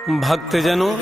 भक्तजनों,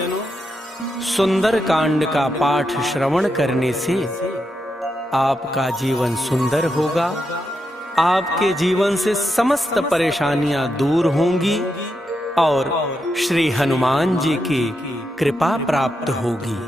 सुंदर कांड का पाठ श्रवण करने से आपका जीवन सुंदर होगा। आपके जीवन से समस्त परेशानियां दूर होंगी और श्री हनुमान जी की कृपा प्राप्त होगी।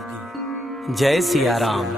जय सिया राम।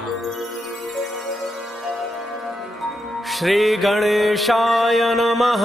श्री गणेशाय नमः।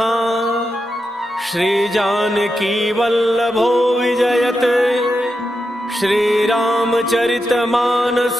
श्री जानकी वल्लभो विजयते। श्री रामचरितमानस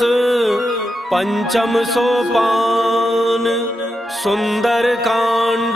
पंचम सोपान। सुंदर कांड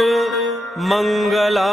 मंगलाचरण।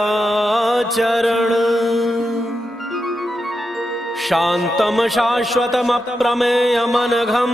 शांतम शाश्वतम अप्रमेयमनघम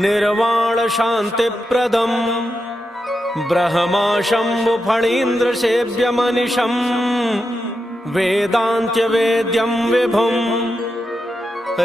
निर्वाण शांतिप्रदम ब्रह्मा शंभु फणीन्द्र सेव्यमनिशं वेदांत्य वेद्यं विभुं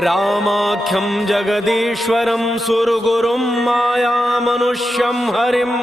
रामाख्यं जगदीश्वरं सुरगुरुं मायामनुष्यं हरिं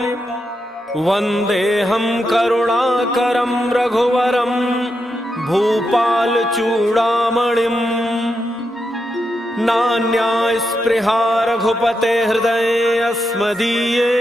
वन्देऽहं करुणाकरं रघुवरं भूपालचूडामणिं। नान्यास्पृहा रघुपते हृदये अस्मदीये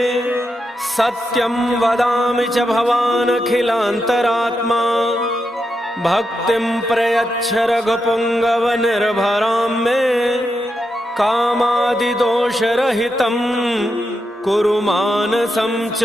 सत्यं वदामि च भवानखिलान्तरात्मा। भक्तिं प्रयच्छ रघुपुङ्गव निर्भरां मे कामादिदोषरहितं कुरु मानसं च।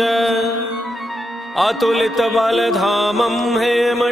अतुलितबलधामं हेमशैलाभदेहं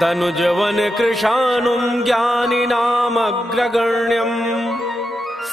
दनुजवनकृशानुं ज्ञानिनामग्रगण्यं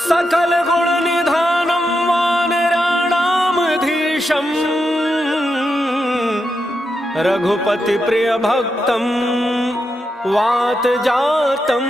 सकलगुणनिधानं वानराणामधीशं रघुपति प्रिय भक्तं वातजातं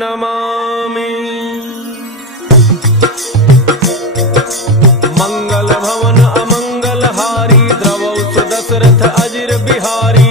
नमामि। मंगल भवन अमंगलहारी द्रवौ सुदशरथ अजिर बिहारी।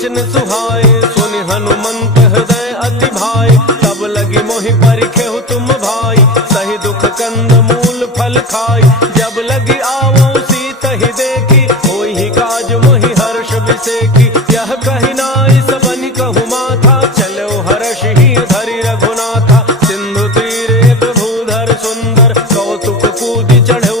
सुहाए सुनि हनुमंत हृदय अति भाई। तब लगी मोहि परिखेहु तुम भाई सही दुख कंद मूल फल खाई। जब लगी आवो सीत ही देखी होई ही काज मोहि हर्ष विसेखी। यह कही नाई सबनि कहु माथा चलो हर्ष ही धरि रघुनाथा। सिंधु तीर एक भूधर सुंदर कौतुक कूदि चढ़ेउ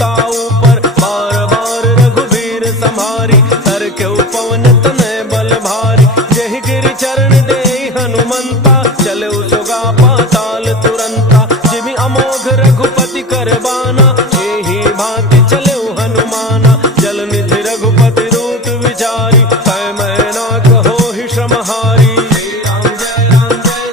ताऊ पर। बार बार रघुबीर सम्हारी तर केउ पवन तनय बल भारी। जहि गिरि चरण देहि हनुमंता चले सुगा पाताल तुरंता। जिमि अमोघ रघुपति करबाना एहि भांति चले हनुमाना। जल निधि रघुपति रूप विचारी कै मैना कहो ही श्रमहारी। श्री राम जय राम जय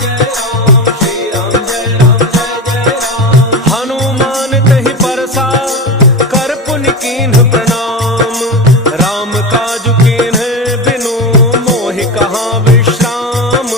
जय राम। श्री राम जय राम जय जय राम। हनुमान तहि परसा कर पुनि कीन्ह प्रणाम। राम काजु कीन्ह बिनु मोहि कहाँ विश्राम।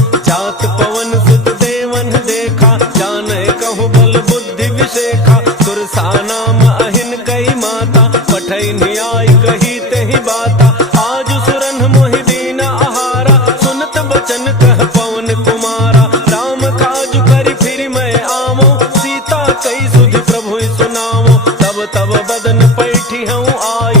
जात पवन सुत देवन देखा जाने कहु बल बुद्धि विशेखा। सुरसा नाम अहिन कई माता पठई न्याय कही तेहि बाता। आज सुरन मोहि दीन आहारा सुनत बचन कह पवन कुमारा। राम काजु करि फिर मैं आवो सीता कई सुधि प्रभु सुनावो। तब तब बदन पैठी हूँ आई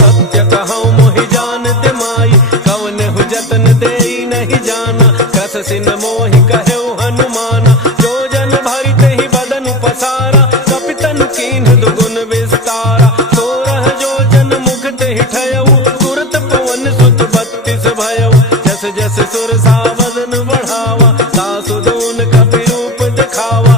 सत्य कहूँ मोहि जानते माई। कवन हु जतन देई नहीं जाना कस सिन मोहि कहेउ हनुमाना। जो जन भरि तेहि बदन पसारा कपितन कीन्ह दुगुन विस्तारा। 16 जो जन मुख तेहि ठयउ तुरत पवन सुत 32 भयउ। जस जस सुरसा वदन बढ़ावा सासु दून कपि रूप दिखावा।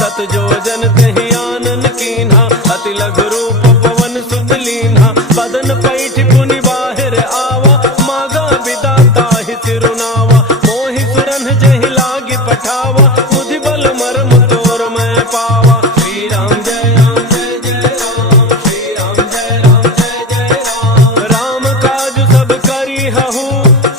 सत जो जन तेहि आनन कीन्हा अति लघु रूप पवन सुत लीन्हा। बदन पैठ पुनि बाहिर आवा मागा विदा ताहि सिरुनावा। मोहि सुरन जहि लागी पठावा बुद्धि बल मर्म तोर मैं पावा। श्री राम जय राम जय जय राम। श्री राम जय राम जय जय राम। राम काज सब करी हहु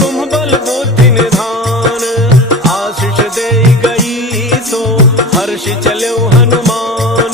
तुम बल बुद्धि निधान। आशीष देई गई सो हर्षि चलेउ हनुमान।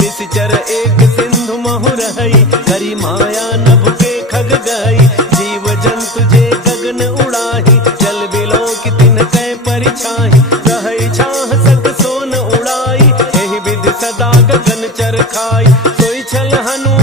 निश्चर एक सिंधु महु रहई करी माया नभ के खग गई। जीव जंतु जे गगन उड़ाही जल बिलो की तिन कै परिछाही। रहई छाह सक सोन उड़ाई एहि विधि सदा गगन चरखाई। सोई छल हनु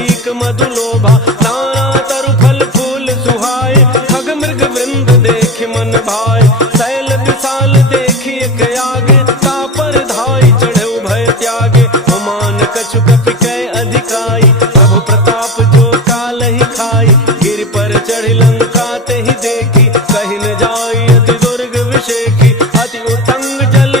पीक मधुलोभा। नाना तरु फल फूल सुहाए, खग मृग वृंद देख मन भाए। शैल विशाल देखी एक आगे, तापर धाई चढ़े भय त्यागे। हुमान कछु कपि कै अधिकाई, प्रभु प्रताप जो काल ही खाई। गिर पर चढ़ी लंका ते ही देखी, कहीं न जाई अति दुर्ग विषेखी। अति उत्तंग जल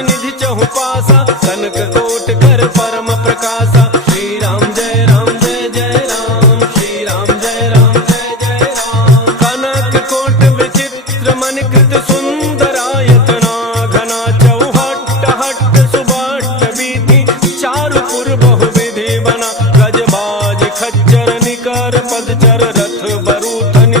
निधि चहु पासा, कनक कोट कर परम प्रकाशा। श्री राम जय राम जय जय राम, श्री राम जय राम जय जय राम। कनक कोट विचित्र मणिकृत सुंदरायतना, घना चौहट्ट हट्ट सुबट्ट बीती। चारु पुर बहु विधि बना, गजबाज खच्चर निकर पदचर। रथ बरूथन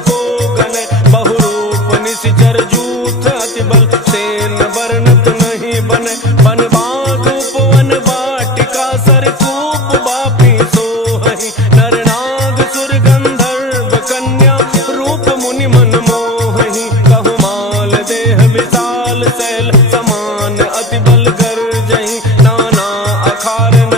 को गन, बहुरूप निशिचर जूथ अति बल। सेन बरनत नहीं बने, बन बाग उपवन वाटिका। सरकूप बापी सोहहि, नर नाग सुर गंधर्व कन्या। रूप मुनि मन मोहहि, कहु माल देह विशाल। शैल समान अति बल गर्जहि, नाना अखारन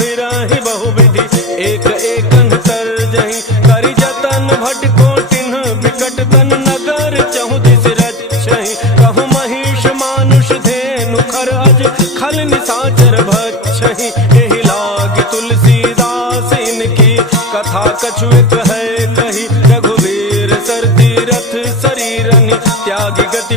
विरहि बहुविधि। एक एकन तरजहि, करि जतन भट कोटिन विकट तन। नगर चहु दिस रक्षहि, कहु महिष मानुष धेनु खर अज। खल निशाचर भक्षहि, एहि लागी तुलसीदास इनकी। कथा कछु एक है कही, रघुवीर सर तीरथ शरीरनि। त्यागी गति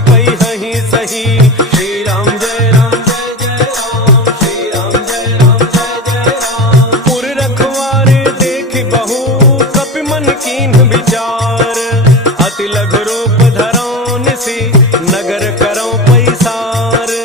पैहि सही, श्री राम जय राम जय जय राम, श्री राम जय राम जय जय राम। पुर रखवारे देखि बहु, कपि मन कीन्ह विचार। अति लघु रूप धरौ निसि, नगर करौ पैसार।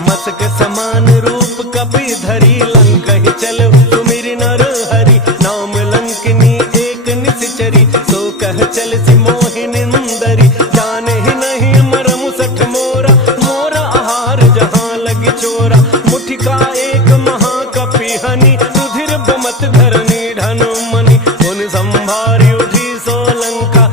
मसक समान रूप कपि धरी, लंकहि चलौ सुमिरि नर हरि। नाम लंकिनी एक निशिचरी, सो कह चलसि मोहि निंदरी। जाने ही नहीं मरमु सठ मोरा, मोरा आहार जहाँ लगी चोरा। मुठिका एक महाकपि हनि, रुधिर बमत धरनी ढन मनि। उन संभारी उठी सो लंका,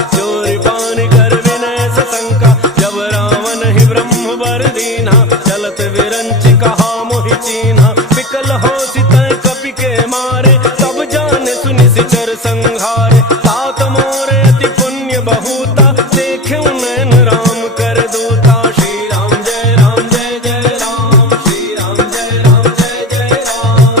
चोरी पान कर विनय सशंका। जब रावण ही ब्रह्म वर दीन्हा, चलत विरंच कहा मोहि चीन्हा। विकल होसि तै कपि के मारे, तब जाने सुनि सिचर संहारे। तात मोरे अति पुण्य बहुता, देखे नैन राम कर दूता। श्री राम जय राम जय जय राम, श्री राम जय राम जय जय राम।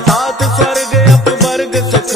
तात स्वर्ग अपवर्ग सुख,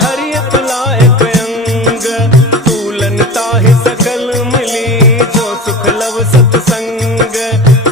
धरि तुलायक अंग। तूलन ताहि सकल मिली, जो सुख लव सतसंग।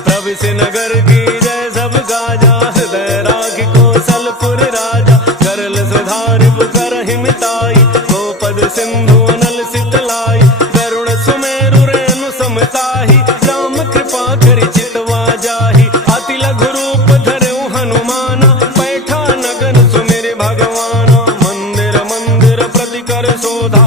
प्रविशि नगर की जय सब गाजा, हृदय राग कौशलपुर राजा। करल सुधारि करहि मिताई, गोपद सिंधु अनल सितलाई। गरुड़ सुमेरु रेणु समताहि, राम कृपा करि चितवा जाहि। अति लघु रूप धरौ हनुमाना, पैठा नगन सुमिरि भगवाना। मंदिर मंदिर प्रति कर शोधा,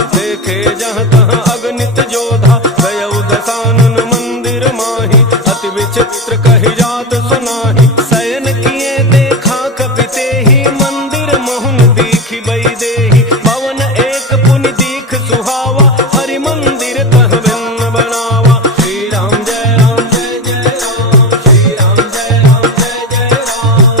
देखे जहाँ तहाँ अगणित जोधा। गयौ दसानन मंदिर माहि, अति विचित्र कहि जात सुनाहि। शयन किए देखा कपि तेहि, मंदिर मोहन दीखि बई देहि। भवन एक पुनि दीख सुहावा, हरि मंदिर तह भिन्न बनावा। श्री राम जय राम जय जय राम, श्री राम जय राम जय जय राम।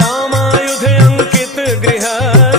रामायुध अंकित गृह,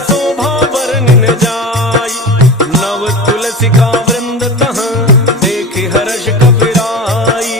शोभा बरनिन जाई। नव तुलसिका वृंद तह, देखि हर्ष कपिराई।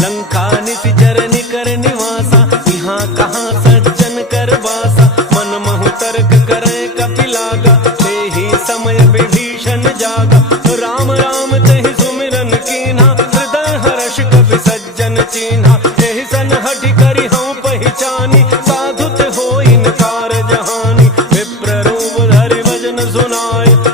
लंका निशिचर निकर निवासा, यहाँ कहाँ सज्जन कर बासा। मन महु तर्क करे कपि लागा, तेहि समय विभीषण जागा। राम राम तेहि सुमिरन कीन्हा, हृदय हर्ष कपि सज्जन चीन्हा। एहि सन हठि करि हऊँ पहिचानी, साधु ते होई नकार जहानी। विप्र रूप धरि भजन सुनाय,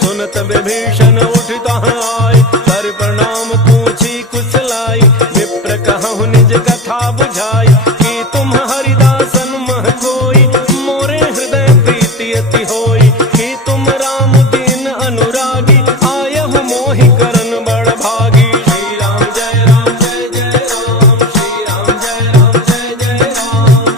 सुनत विभीषण उठ तहाँ आय। कर प्रणाम पूछी कुशलाई, विप्र कहु निज कथा बुझाई। कि तुम हरिदासन मह कोई, मोरे हृदय प्रीति अति होई। कि तुम राम दीन अनुरागी, आयहु मोहि करन बड़ भागी। श्री राम जय राम जय जय राम, श्री राम जय राम जय जय राम।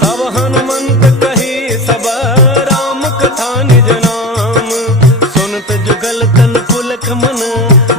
तब हनुमंत कही सब, राम कथा निज नाम। सुनत जुगल तन पुलक मन,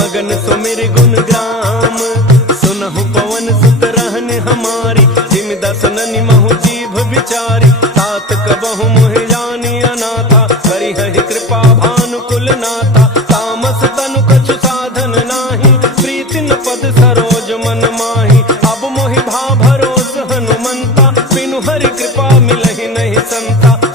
मगन सुमिरि गुण ग्राम। सुनहु पवन सुत रहन हमारी, जिमि दसननि महु जीभ विचारी। तात कबहु मोहि जानी अनाथा, करिहहि कृपा भानुकुल नाथा।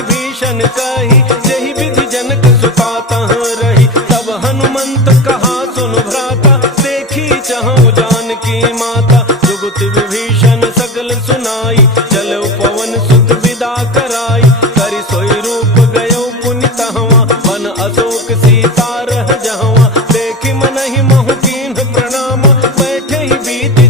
विभीषण कही, यही विधि जनक सुता तह रही। तब हनुमंत कहा सुन भ्राता, देखी चहु जानकी माता। जुगुत विभीषण सकल सुनाई, चलो पवन सुत विदा कराई। करि सोई रूप गयो पुनि तहवा, वन अशोक सीता रह जहवा। देखि मनहि महु कीन्ह प्रणाम, बैठे ही बीत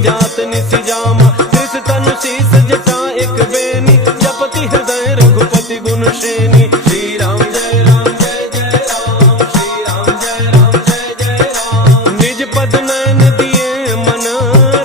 जात निसि जामा। कृष तनु शीस जटा एक बेनी, जपति हृदय रघुपति गुण श्रेणी। श्री राम जय राम जय जय राम, श्री राम जय राम जय जय राम। निज पद नयन दिए मन,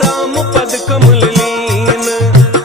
राम पद कमल लीन।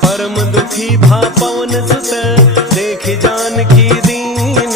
परम दुखी भा पवन सुत, देखि जानकी दीन।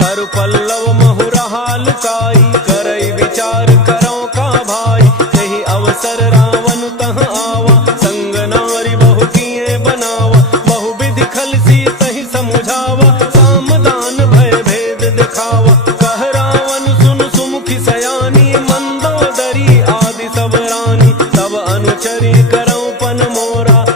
तरु पल्लव महु रहा लुकाई, करई विचार करो का भाई। यही अवसर रावण तह आवा, संग नारी बहु किए बनावा। बहु विधि खल सी तहि समुझावा, सामदान भय भेद दिखावा। कह रावण सुन सुमुखी सयानी, मंदोदरी आदि सब रानी। तब अनुचरी करौ पन मोरा,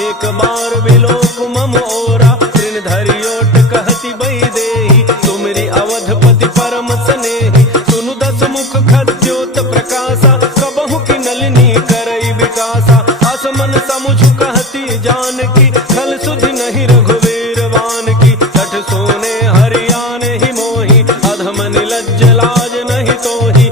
एक बार विलोक मम ओरा। तृण धरि ओट कहति बई देहि, तुमरी अवधपति परम स्नेहि। सुनु दस मुख खद्योत प्रकाशा, कबहु की नलिनी करई विकासा। असमन समुझ कहती जानकी, खल सुधि नहीं रघुवीर वान की। सठ सोने हरियाने ही मोही, अधम निलज्ज लाज नहीं तोही।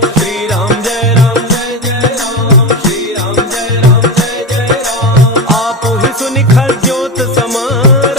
श्री राम जय राम जय जय राम, श्री राम जय राम जय जय राम। आप ही सुनि खद्योत समा,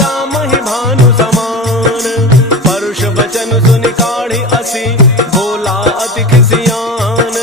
राम ही भानु समान। परुष बचन सुनि काढ़ी असी, भोला अति खिसियान।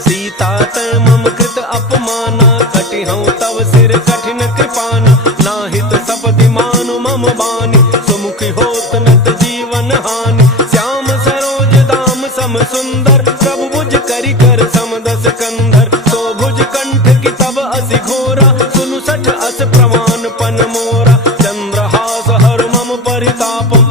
सीता तै मम कृत अपमाना, कटिहउँ तव सिर कठिन कृपाना। नाहित सपति मानु मम बानी, सुमुखी होत नत जीवन हानि। श्याम सरोज दाम सम सुंदर, प्रभु भुज करि कर सम दस कंधर। तो भुज कंठ की तब असि घोरा, सुनु सठ अस प्रमाण पन मोरा। चंद्रहास हर मम परितापम,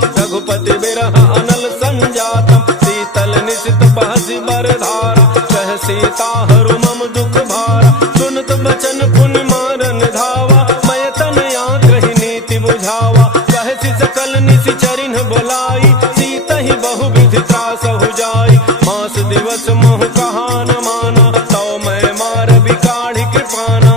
रघुपति बिरह अनल संजातम। शीतल निशित बहसि बरधारा, कह सीता हरु मम दुख भारा। सुनत बचन पुनि मारन धावा, मैं तनया कहि नीति बुझावा। कहसि सकल निशि चरिन्ह बोलाई, सीत ही बहु विधि त्रासहु जाई। मास दिवस मोह कहा न माना, तो मैं मार बिकाढ़ी कृपाना।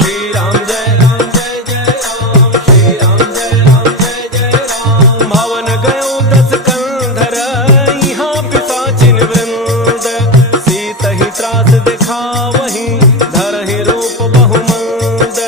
श्री राम जय राम जय जय राम, श्री राम जय राम जय जय राम। भवन गयो दस कंधर, यहाँ पिशाचिन वृंद। सीत ही त्रास दिखावहीं, धरहि रूप बहुमंद।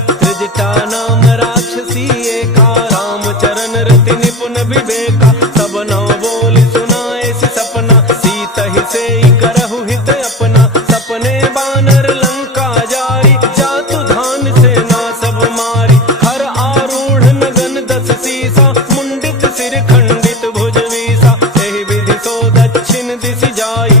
त्रिजटा नाम राक्षसी एका, रामचरण रति निपुण विवेका। सब नौ बोली सुनाए सि सपना, सीत ही सेई करहु हित अपना। सपने बानर लंका जारी, जातु धान सेना सब मारी। हर आरूढ़ नगन दस सीसा, मुंडित सिर खंडित भुज वीसा। एहि विधि सो दक्षिण दिशि जाई,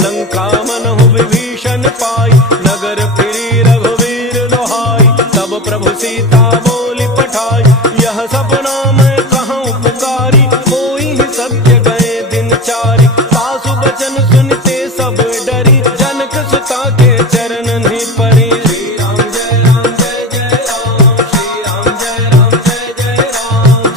लंका मनहु विभीषण पाई। नगर फिरी रघुवीर दोहाई, तब प्रभु सीता बोली पठाई। यह सपना मैं कहूँ पुकारी, कोई ही सत्य गए दिन चारी। सासु बचन सुनते सब डरी, जनक सुता के चरण नहीं परी। श्री राम जय राम जय जय राम, श्री राम जय राम जय जय राम।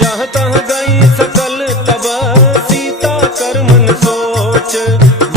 जहाँ तहाँ गई सकल तब, सीता कर मन सोच।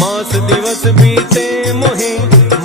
मास दिवस बीते मोहि,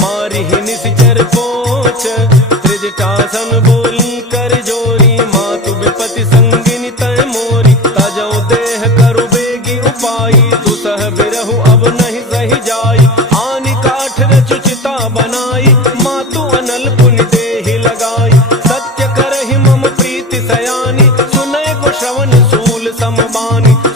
मारी ही निशिचर पोच। त्रिजटासन बोली कर जोरी, मातु विपति संगिनी तय मोरी। तजौ देह करु बेगी उपाई, दुसह बिरहु अब नहीं सही जाई। आनि काठ रचुचिता बनाई, मातु अनल पुनि देहि लगाई। सत्य करहि मम प्रीति सयानी, सुनय को श्रवण सूल समबानी।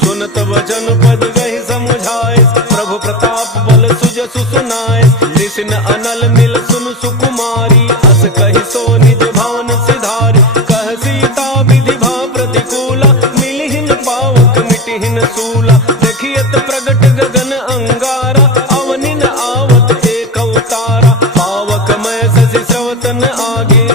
सुनत वचन पद गहि समुझाए, प्रभु प्रताप बल सुजसु सुनाए। निसिन अनल मिल सुन सुकुमारी, अस कहि सो निज भान सिधारी। कह सीता विधि भा प्रतिकूला, मिलिहिन पावक मिटिहिन सूला। देखियत प्रगट गगन अंगारा, अवनिन आवत एक अवतारा। पावक मैं शशि श्रवतन आगे,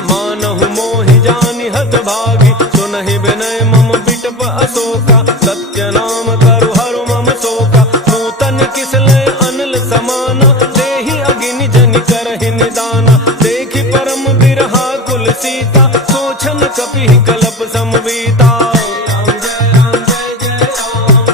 मानहु मोहि जानि हत भागी। सुनहि विनय मम बिटप अशोका, सत्य नाम तरु हरु मम शोका। नूतन किसलय अनल समाना, देहि अगिनि जनि करहि निदाना। देखि परम बिरहा कुल सीता, सोचन कपि कलप समवीता। श्री राम जय राम जय जय राम,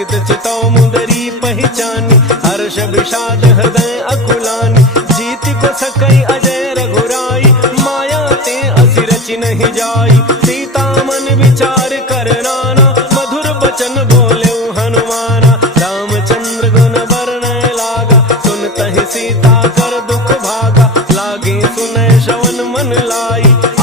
चकित चितौ मुदरी पहचानी, हर्ष विषाद हृदय अकुलानी। जीत को सकई अजय रघुराई, माया ते असि रचि नहीं जाई। सीता मन विचार कर नाना, मधुर बचन बोले हनुमाना। रामचंद्र गुण वर्णय लागा, सुनतहि सीता कर दुख भागा। लागे सुनय श्रवण मन लाई,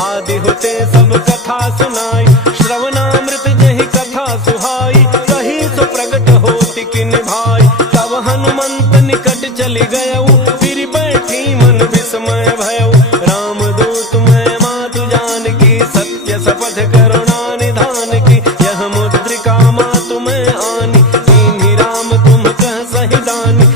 आदि होते सब कथा सुनाई। श्रवणामृत जहि कथा सुहाई, कही सो प्रगट होति किन भाई। तब हनुमंत निकट चली गयऊ, फिर बैठी मन विस्मय भयऊ। राम दूत मैं मातु जानकी, सत्य शपथ करुणा निधान की। यह मुद्रिका मातु मैं आनी, दीन्ही राम तुम कह सही दानी।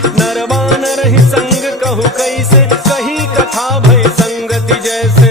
नर बानर ही संग कहु कैसे, कही कथा भय संगति जैसे।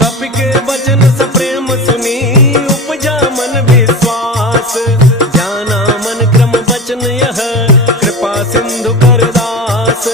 कपि के वचन सप्रेम सुनी, उपजा मन विश्वास। जाना मन क्रम वचन यह, कृपा सिंधु कर दास।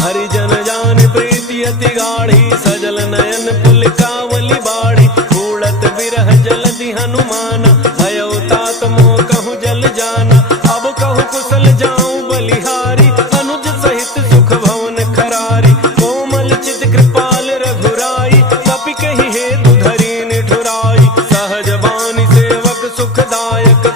हरिजन जान प्रीति अति गाढ़ी, सजल नयन पुलकावली बाढ़ी। उड़त बिरह जलधि हनुमाना, भयउ तात मोह कहूँ जल जाना। अब कहूँ कुशल जाऊं बलिहारी, अनुज सहित सुख भवन खरारी। कोमल चित कृपाल रघुराई, कपि कहि हेतु धरि निठुराई। सहज बानी सेवक सुखदायक,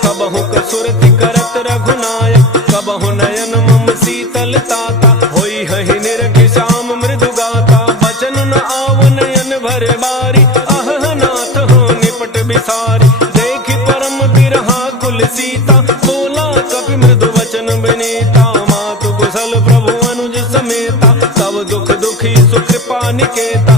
कबहु कसुरति करत रघुनायक। कबहु नयन मम शीतल ताता, होई हहि निरखि श्याम मृदु गाता। बचन न आव नयन भर बारी, अह नाथ हो निपट बिसारी। देखि परम बिरहा कुल सीता, बोला कपि मृदु वचन विनीता। मातु कुशल प्रभु अनुज समेता, सब दुख दुखी सुकृपा निकेता।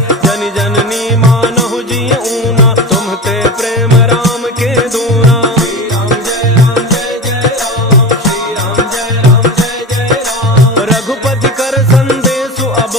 जन जननी मानहु जिय ऊना, तुम्हते प्रेम राम के दूना। श्री राम जय राम जय जय राम, श्री राम जय राम जय जय राम। रघुपति कर संदेशु अब,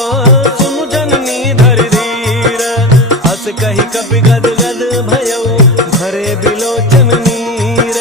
सुनु जननी धरि धीर। अस कहि कपि गद गद भयउ, भरे बिलोचन नीर।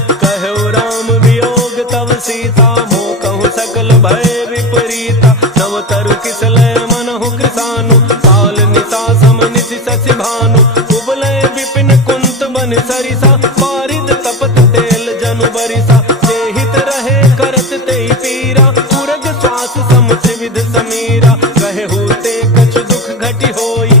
कहु राम वियोग तव सीता, मोह कहु सकल भय विपरीता। नव तरु किसलय मनहु कृसानु, काल निशा सम निशि शशि भानु। कुबलय विपिन कुंत बन सरिसा, पारिद तपत तेल जनु बरिसा। जेहित रहे करत तेहि पीरा, उरग श्वास समुझ विध समीरा। कहे होते कछु दुख घटि होई,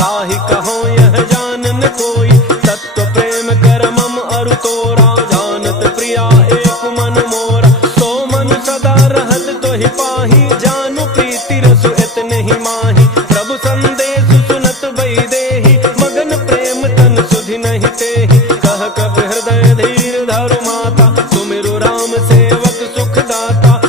काहि कहो यह जानन कोई। तत्व प्रेम कर मम अरु तोरा, जानत प्रिया एक मन मोरा। सो मन सदा रहत तोहि पाही, जानु प्रीति रसु इतने ही माही। प्रभु संदेश सुनत वैदेही, मगन प्रेम तन सुधि नहीं तेहि। कह कपि हृदय धीर धरु माता, सुमिरु राम सेवक सुख दाता।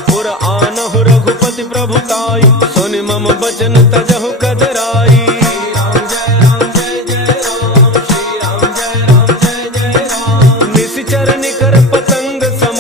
पुर आनहु रघुपति प्रभुताई, सुनि मम बचन तजहु कदराई। श्री राम जय राम जय जय राम, श्री राम जय राम जय जय राम। निशिचर निकर पतंग सम,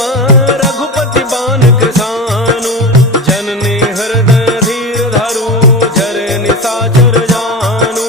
रघुपति बान कृसानु। जननी हृदय धीर धरु, झरे निशाचर जानु।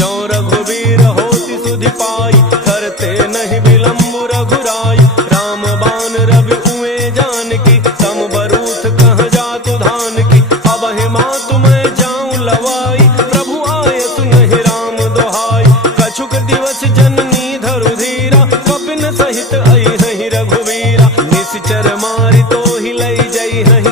जो रघुवीर होति सुधि पाई, करते नहीं विलम्ब रघुराई। राम बान रवि उए जानकी, तम बरूथ कह जातु धान की। अब हे मातु मैं जाऊं लवाई, प्रभु आय सुनहि राम दोहाई। कछुक दिवस जननी धरु धीरा, कपिन सहित आई हहि रघुवीरा। निशिचर मारि तो ही लई जई हहि,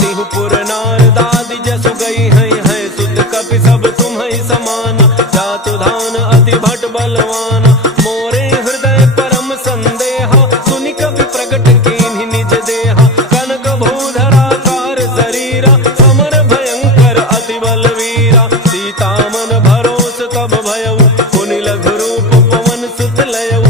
तिहु पुर नार दादि जसु गई हई। है सुत कपि सब तुम्हि समाना, जातु धान अति भट बलवाना। मोरे हृदय परम संदेहा, सुनि कपि प्रगट कीन्हि निज देहा। कनक भूधराकार शरीरा, समर भयंकर अति बलवीरा। सीता मन भरोस तब भयउ, पुनि लघु रूप पवन सुत लयउ।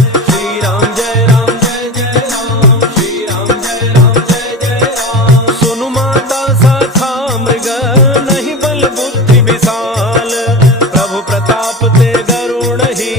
श्री राम जय राम जय जय राम, श्री राम जय राम जय जय राम। सुनु माता साखा मृग, नहीं बल बुद्धि विशाल। प्रभु प्रताप ते गरुड़ ही,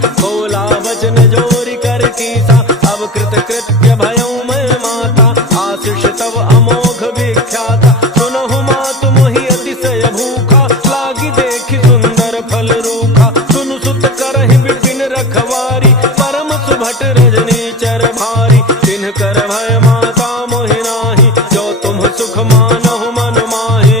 भट रजनी चर भारी, तिन्ह कर भय माता मोहि नाही, जो तुम सुख मानहु मन माहि।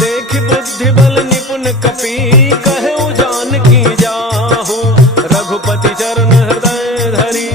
देख बुद्धि बल निपुण कपि, कहु जानकी जाहु, रघुपति चरण हृदय धरी,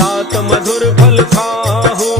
तात मधुर फल खाहु।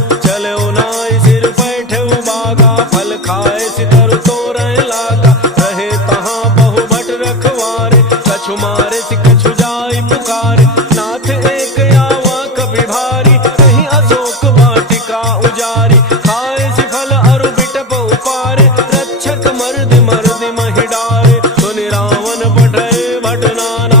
चले नाई सिर बैठे बागा, फल खाए सितर तोरय लागा, रहे तहाँ बहु भट रखवारे, कछु मारे सि कछु जाई पुकारे, नाथ एक आवा कपि भारी, कहीं अशोक वाटिका उजारी, खाए सि फल अरु बिटप उपारे, रक्षक मर्द मर्द महि डारे। सुनि रावण पठय भट नाना,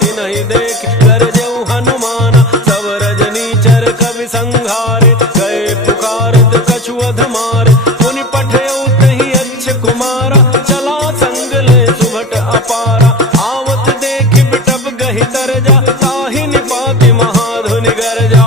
तिन्हि देख गरजऊ हनुमाना, सब रजनी चर कवि संघारे, गए पुकारत कछु अध मारे, पुनि पठयऊ तहि अच्छ कुमारा, चला संग ले सुभट अपारा, आवत देख बिटप गहि तरजा, ताहि निपाति महाधुनि गरजा।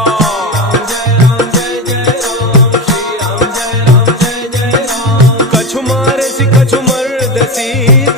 कछु मारे सि कछु मर्दसी,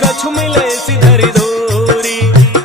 कछु मिले सि धरि धूरी,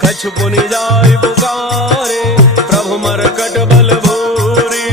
कछु पुनि जाय पुकारे, प्रभु मरकट बल भूरी।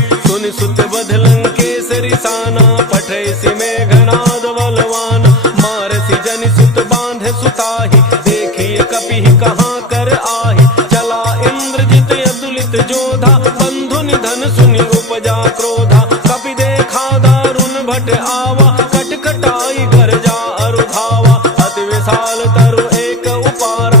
सुनि सुत बध लंकेसरि साना, पठै सि मेघनाद बलवान, मार सि जनि सुत बांधे सुताहि, देखिए कपिहि कहाँ कर आहि, चला इंद्रजित अतुलित जोधा, बंधु निधन सुनि उपजा क्रोधा, कपि देखा दारुण भट आवा, कट कटाई गरजा अरु धावा, अति विशाल तरु एक उपारा,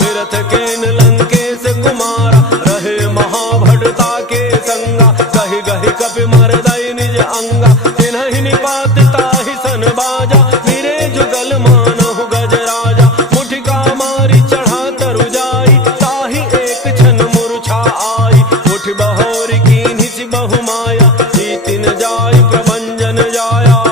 विरथ केन लंकेश कुमारा, रहे महाभटता के संगा, गहि गहि कपि मरदई निज अंगा, तिन्हि निपात ताहि सन बाजा, वीरे जुगल मानहु गजराजा, मुठिका मारी चढ़ा तरु जाई, ताहि एक क्षण मूर्छा आई, उठ बहोरी कीन्हि सि बहु माया, जीति न जाई प्रभंजन जाया।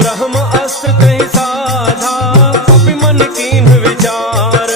ब्रह्म अस्त्र कहि साधा, कपि मन कीन्ह विचार,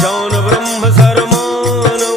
जौन ब्रह्म सर मानऊ,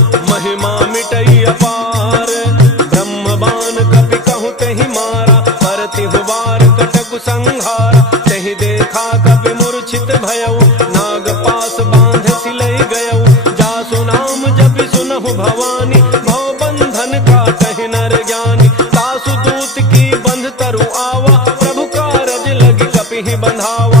महिमा मिटई अपार, ब्रह्म बाण कपि कहु तहि मारा, परतिहु बार कटकु संहारा, तहि देखा कपि मूर्छित भयऊ, नाग पास बांध सिलई गयऊ, जासु नाम जपि सुनहु भवानी, भव बंधन काटहि नर ज्ञानी, तासु दूत की बंध तरु आवा, प्रभु कारज लगी कपिहि बंधावा,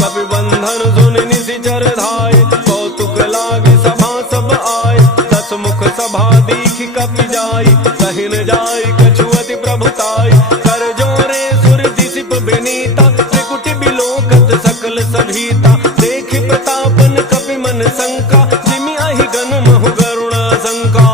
कपि बंधन सुनि निशिचर धाये, कौतुक लागे सभा सब आए, दस मुख सभा दीखि कपि जाई, कहि न जाई कछु अति प्रभुताई, कर जोरे सुर दिसिप विनीता, त्रिकुटि बिलोकत सकल सभीता, देखि प्रतापन कपि मन शंका, जिमि अहि गन महु करुणा शंका।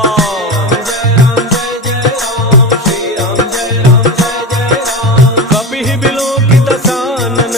कपिहि बिलोकि दसानन,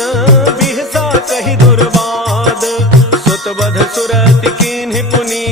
बिहसा कहि दुर्बाद, सुत बध सुरति कीन्हि पुनि,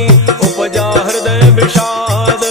उपजा हृदय विषाद,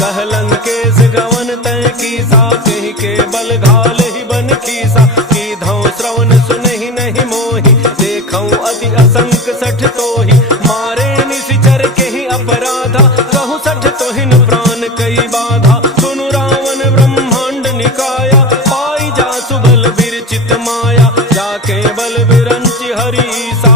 कह लंकेश गवन तय कीसा, कहि के बल घाल ही बन खीसा, की धौ श्रवण सुनहि नहीं मोहि, देखऊं अति असंक सठ तोहि, मारे निशिचर केहि अपराधा, कहु सठ तोहिन प्राण कई बाधा, सुनु रावण ब्रह्मांड निकाया, पाई जासु बल विरचित माया, जाके बल विरंचि हरीसा,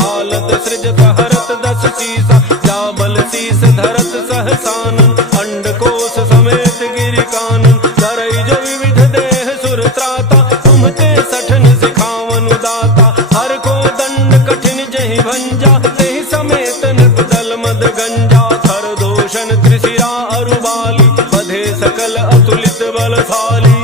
पालत सृजत हरत दस शीसा, जा बल शीस धरत सहसानन, अंडकोश समेत गिरि कानन, धरई जो विविध देह सुर त्राता, तुम्हते सठन सिखावन दाता, हर को दंड कठिन जहि भंजा, तेहि समेत नृप दल मद गंजा, थर दोषण त्रिशिरा अरु बाली, बधे सकल अतुलित बलशाली।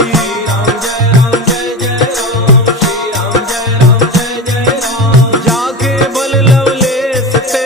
जाके बल लवलेस ते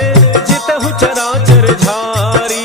जितहु चराचर झारी,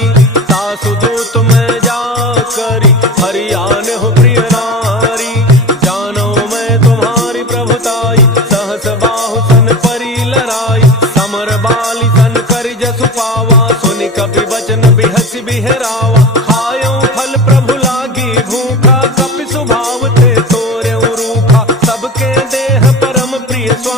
तासु दूत मैं जा करी, हरियान हो प्रिय नारी, जानो मैं तुम्हारी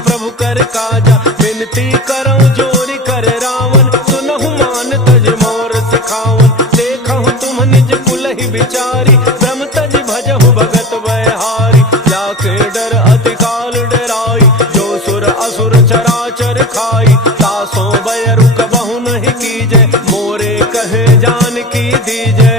प्रभु कर काजा। विनती करऊं जोरी कर रावण, सुनहु मान तज मोर सिखावन। देखहु तुम निज कुलहि बिचारी, ब्रह्म तज भजहु भगत बयहारी। जाके डर अति काल डराई, जो सुर असुर चराचर खाई। तासो बैरु कबहु नहीं कीजय, मोरे कहे जानकी दीजय।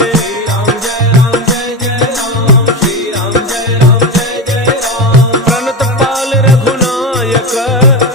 प्रणत पाल रघुनायक,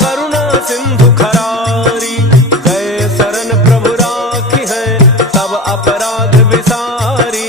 करुणा सिंधु खरारी। गए शरण प्रभु राखी है, तब अपराध विसारी।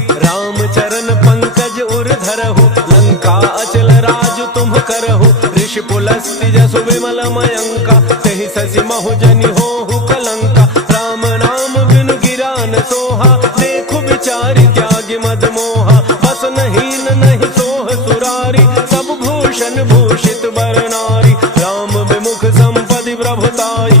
राम चरण पंकज उर धरहु, लंका अचल राज तुम करहु। ऋषि पुलस्त्य जसु विमल मयंका, तेहि शशि महु जनि होहु कलंका। राम नाम बिनु गिरा न सोहा, देखु बिचारी त्यागी मद मोहा। बस हीन नहीं सोह सुरारी, सब भूषण भूषित बर नारी। राम विमुख संपदि प्रभुताई,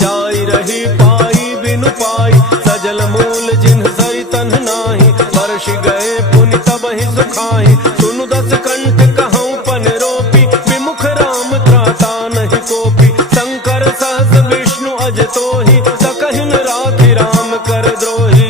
जाई रही पाई बिनु पाई। सजल मूल जिन्ह सरितन नाही, वर्ष गए पुनि तबहि सुखाई। सुनु दस कंठ कहऊँ पन रोपी, विमुख राम त्राता नहीं कोपी। शंकर सहस विष्णु अज तोहि, सकहिन राखि राम कर द्रोही।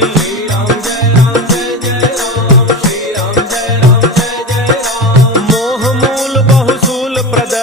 मोह मूल बहुसूल प्रद,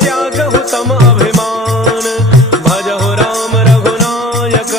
त्यागहु तम अभिमान। भजहु राम रघुनायक,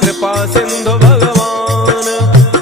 कृपा सिंधु भगवान।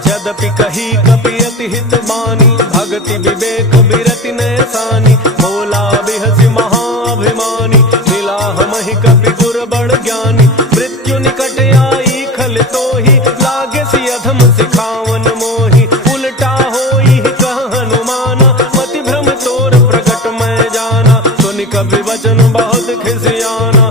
यद्यपि कही कपि अति हित बानी, भगति विवेक बिरति नैसानी। भोला बिहसि महाभिमानी, मिला हमहि कपि गुर बड़ ज्ञानी। मृत्यु निकट आई खल तोहि, लागे सि अधम सिखावन मोहि। उलटा होई कह हनुमाना, मति भ्रम तोर प्रगट मैं जाना। सुनि कपि वचन बहुत खिसियाना,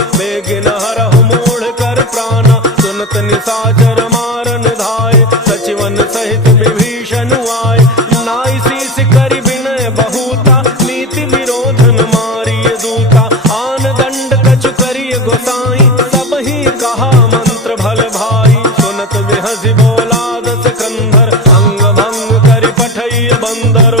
बेगिन हरहु मूढ़ कर प्राणा। सुनत निशाचर मारन धाय, सचिवन सहित विभीषण आए। नाई शीस करि विनय बहुता, नीति विरोधन मारिय दूता। आन दंड कछु करिय गोसाई, सबहि कहा मंत्र भल भाई। सुनत बिहसि बोला दस कंधर, अंग भंग करि पठइय बंदर।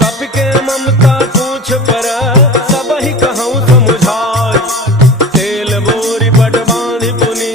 कपि के ममता पूछ पर, सबहि कहऊँ समुझाई। तेल बोरी बड बांधि पुनि,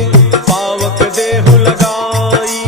पावक देहु लगाई।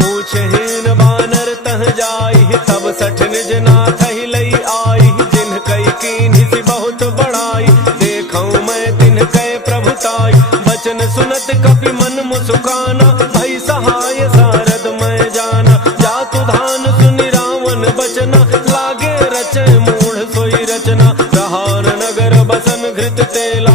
पूछहीन बानर तह जाई, तब सठ निज नाथ ही लई आई। जिन्ह कई कीन्हि सि बहुत बड़ाई, देखऊँ मैं तिन्ह कै प्रभुताई। बचन सुनत कपि मन मुसुकाना, भई सहाय सारद मैं जाना। जातु धान सुनि रावण बचना, लागे रचय मूढ़ सोई रचना। प्रहार नगर बसन घृत तेला,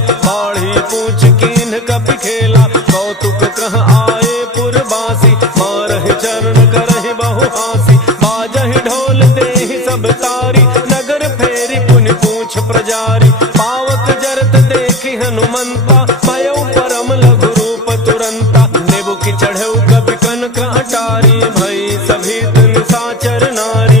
बाढ़ी पूछ कीन्ह कपि खेला। कौतुक कह आए पुरबासी, मारहि चरण करहि बहु हासी। बाजहि ढोल देहि सब तारी, नगर फेरि पुनि पूछ प्रजारी। पावक जरत देखि हनुमंता, भयउ परम लघु रूप तुरंता। नेबु की चढ़ऊ कपि कनक अटारी, भई सभी निशाचर नारी।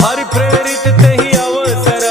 हरि प्रेरित तेहि अवसर,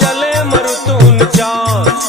चले मरुतुन चास।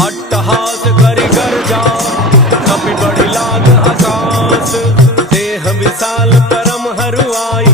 अट्टहास करि गर्जा, कपि बढ़ि लाग आकाश। देह विशाल परम हरुआई,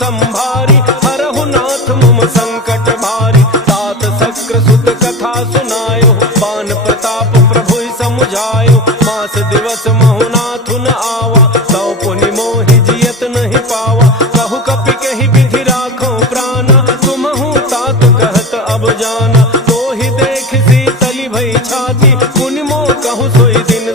संभारी हरहु नाथ मम संकट भारी। तात शक्र सुत कथा सुनायो बान प्रताप प्रभु समुझायो। मास दिवस महु नाथ न आवा तौ पुनि मोहि जियत नहीं पावा। कहु कपि कहि विधि राखो प्राणा तुमहु तात कहत अब जाना। तो ही देख शीतली भई छाती पुनि मोह कहु सोई दिन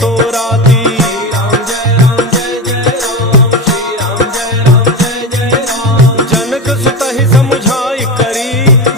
सो राती। जनक सुतहि समुझाई करी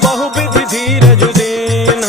बहुविधि धीरज दीन।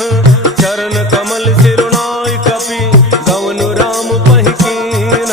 चरण कमल सिरुनाई कपि गवनु राम पहि कीन।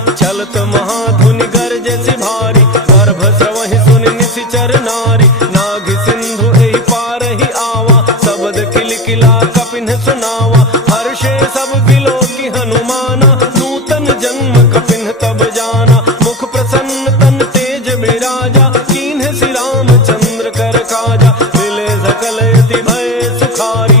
चलत महाधुनि गरजसि भारी गर्भ स्रवहि सुनि निशिचर नारी। नाग सिंधु एहि पारहि आवा शब्द किलकिला कपिन सुनावा। हर्षे सब बिलोकि हनुमाना नूतन जन्म कपिन तब जाना। मुख प्रसन्न तन तेज बिराजा कीन्ह श्री रामचंद्र कर काजा। मिले सकल यति भय सुखारी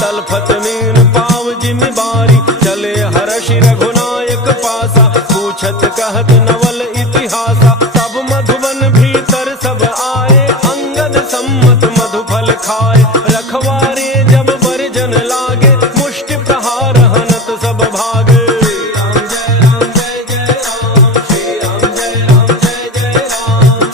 तलफत मीन पाव जिमि बारी। चले हर्षि रघुनायक पासा पूछत कहत नवल इतिहासा। तब मधुबन भीतर सब आए अंगद सम्मत मधुफल खाए। रखवारे जब बरजन लागे मुष्टि प्रहार हनत सब भागे।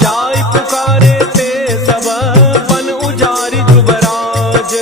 जाय पुकारे ते सब बन उजारी जुबराज।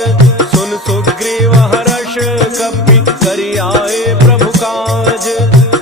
सुन सुग्रीव हर्ष कपि करि आए प्रभु काज।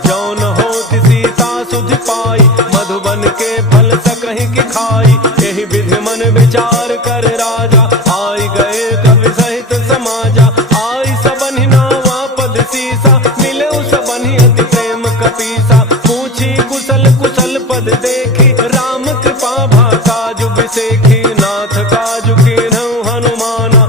जौन होत सीता सुध पाई मधुबन के फल सकहि कि खाई। एहि विधि मन विचार कर राजा आई गए कवि सहित समाजा। आई सबनि नावा पद सीसा मिले सबनि अति प्रेम कपीसा। पूछी कुशल कुशल पद देखी राम कृपा भा काजु बिसेखी। नाथ काजु कीन्हु हनुमाना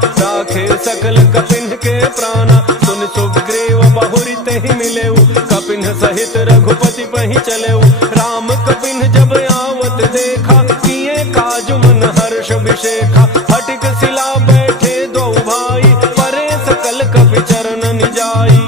राखे सकल कपिन के प्राणा। सुन सुग्रीव बहुरी तेहि मिलेउ कपिन सहित रघुपति पहि चलेउ। राम कपिन जब आवत देखा किए काजु मन हर्ष विशेखा। फटिक सिला बैठे दो भाई परे सकल कपि चरण निजाई।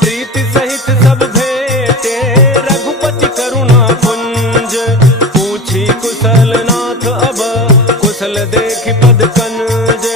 प्रीति सहित सब भेटे रघुपति करुणा पुंज। पूछी कुशल नाथ अब कुशल देखि पद कंज।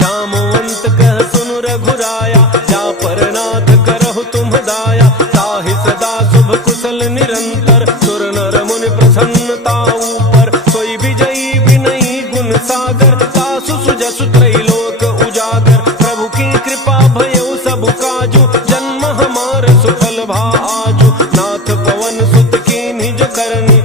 जामवंत कह सुनु रघुराया जा पर नाथ करहु तुम दाया। ताहि सदा शुभ कुशल निरंतर सुर नर मुनि प्रसन्नता ऊपर। सोई विजयी विनयी गुण सागर तासु सुजसु त्रैलोक उजागर। प्रभु की कृपा भयउ सब काजु जन्म हमार सुफल भा आजु। नाथ पवन सुत कीन्हि जो करनी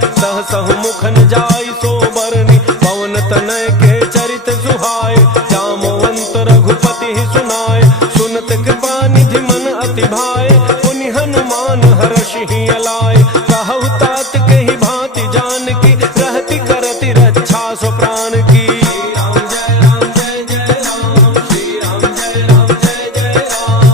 सहसहु मुख न जाई सो बरनी। पवन तनय के चरित सुहाए जामवंत रघुपति ही सुनाए। सुनत कृपा निधि मन अति भाए पुनि हनुमान हर्षि ही अलाए। कहु तात कहि भांति जानकी रहति करति रक्षा सो प्राण की।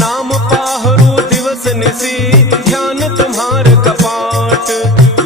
नाम पाहरु दिवस निसी ध्यान तुम्हार कपाट।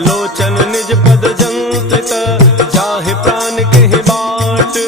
लोचन निज पद जंत्रित जाहि प्राण केहि बाट।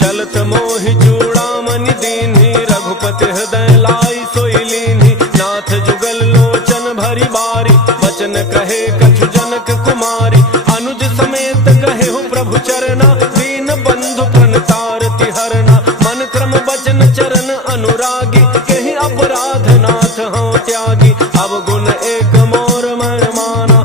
चलत मोहि चूड़ामणि दीन्हि रघुपति हृदय लाई सोई लीन्हि। नाथ जुगल लोचन भरी बारी वचन कहे कछु जनक कुमारी। अनुज समेत कहे हो प्रभु चरना दीन बंधु प्रणतारति हरना। मन क्रम वचन चरण अनुरागी कहि अपराध नाथ हूँ त्यागी। अब गुण एक मोर मन माना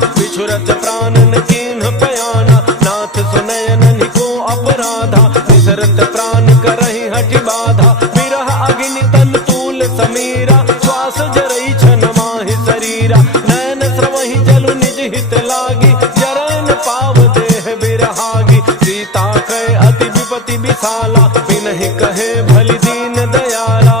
बिछुरत प्राण न कीन्ह पयाना। नाथ सुनयन निको अपराधा निसरत प्राण करहि हठि बाधा। विरह अग्नि तन तूल समीरा श्वास जरई छन माहि शरीरा। नयन स्रवहि जलु निज हित लागी जरन पाव देह बिरहागी। सीता कहे अति विपति विशाला बिनहि कहे भली दीन दयाला।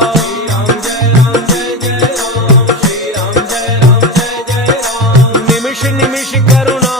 निमिष निमिष करुणा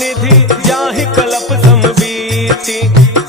निधि जाहि कलप समबीति।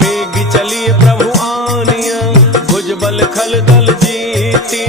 बेगी चलिए प्रभु आनिया भुज बल खल दल जीती।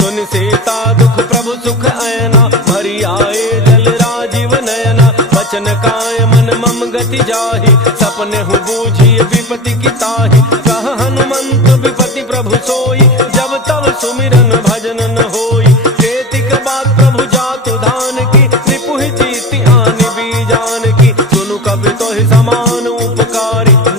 सुन सीता दुख प्रभु सुख अयना भरी आए जल राजीव नयना। वचन काय मन मम गति जाहि सपने हु बूझिए विपति की ताहि। कह हनुमंत विपति प्रभु सोई जब तब सुमिरन भजन न होई। केतिक बात प्रभु जातु धान की रिपु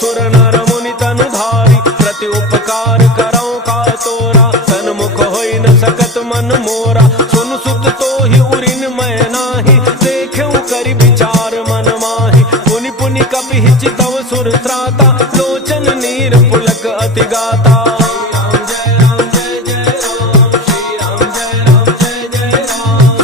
सुर नर मुनि तनु धारी, प्रति उपकार करौ का तोरा, सन्मुख होई न सकत मन मोरा। सुन सुत तो ही उरिन मैं नाही, देखेउ करि विचार मन माही। पुनि पुनि कपि चितव सुर त्राता, लोचन नीर पुलक अति गाता।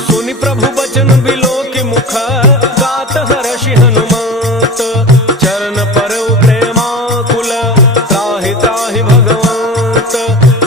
सुनि प्रभु बचन बिलो के मुख, गात हर्षि हनुमत। चरण परौ प्रेमाकुल, त्राहि त्राहि भगवंत।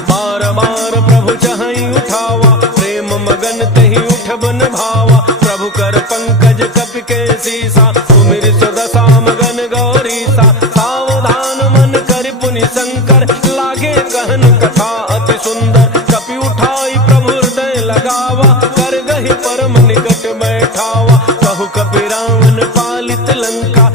बार बार प्रभु चहई उठावा, प्रेम मगन तहि उठबन भावा। प्रभु कर पंकज कपि के सीसा, सुमिर सुदशा मगन गौरीसा। सावधान मन कर पुनि शंकर, लागे कहन कथा अति सुंदर। कपि उठाई प्रभु हृदय लगावा, कर गहि परम निकट बैठावा। कहु कपि रावण पालित लंका,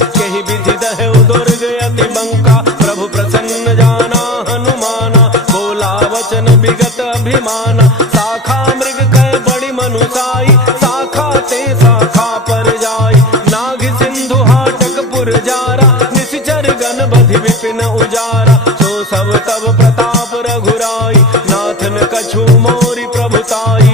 केहि विधि दहु दुर्ग अति बंका। प्रभु प्रसन्न जाना हनुमाना, बोला वचन विगत अभिमाना। शाखा मृग कह बड़ी मनुसाई, शाखा ते शाखा पर जाई। नाग सिंधु हाटक पुर जारा, निश्चर गण बधि विपिन उजारा। सो सब तब प्रताप रघुराई, नाथन कछु मोरि प्रभुताई।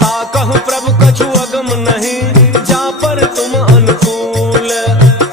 ताकहु प्रभु कछु अगम नहीं, जा पर तुम अनुकूल।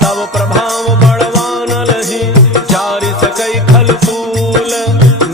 तब प्रभाव बड़वान लही, जारि सकई खल फूल।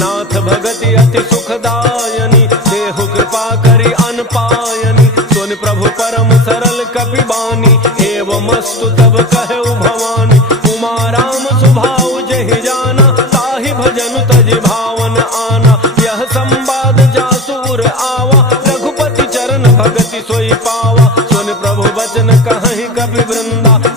नाथ भगति अति सुखदायनी, देहु कृपा करि अनपायनी। सुनि प्रभु परम सरल कपि बानी, एवमस्तु तब कहु भवानी। उमा राम सुभाउ जहि जाना, ताहि भजन तजि भावन आना। यह संवाद जासुर आवा, रघुपति चरण भगति सोई पावा। सुन प्रभु वचन कहहि कपि वृंदा,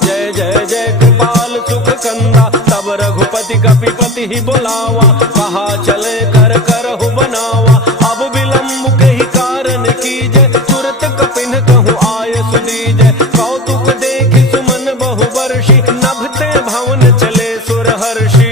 जय जय जय कृपाल सुख कंदा। तब रघुपति कपिपति ही बुलावा, कहा चले कर करहु बनावा। अब विलम्ब कहि कारण कीजय, तुरत कपिन कहु आय सुदीजय। कौतुक देखि सुमन बहु वर्षि, नभते भवन चले सुर हर्षि।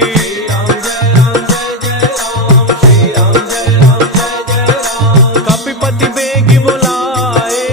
कपिपति बेगी बुलाए,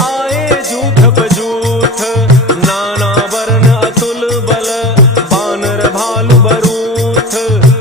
आए जूठ बजूठ। नाना वर्ण अतुल बल, बानर भालु बरूथ।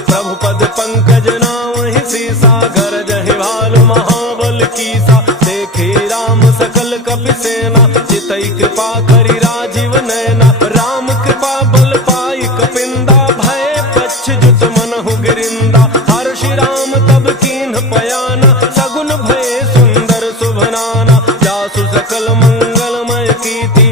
प्रभु पद पंकज नावहि सीसा, गरजहि भालु महाबल कीसा। देखे राम सकल कपि सेना, चितई कृपा करि राजीव नयना। राम कृपा बल पाई कपिंदा, भय पच्छ जुत मनहु गिरिंदा। हर्षि राम तब कीन्ह पयाना, सगुन भय सुंदर शुभनाना। जासु सकल मंगलमय कीर्ति,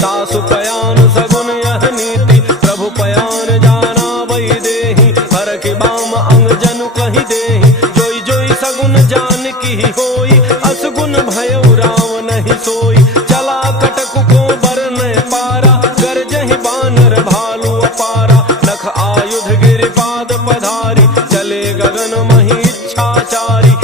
तासु पयान सगुन यह नीति। प्रभु पयान जाना वही देहि, हर के बाम अंग जनु कहि देहि। जोई जोई सगुन जान की होई, असगुन भयउ रावण नहीं सोई। चला कटक को बरन पारा, गरजहि बानर भालु अपारा। नख आयुध गिरिपाद पधारी, चले गगन मही इच्छाचारी।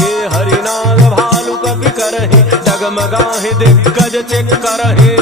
हे हरिनाग भालु कपि करहि, डगमगाहि दिग्गज चेक करहि।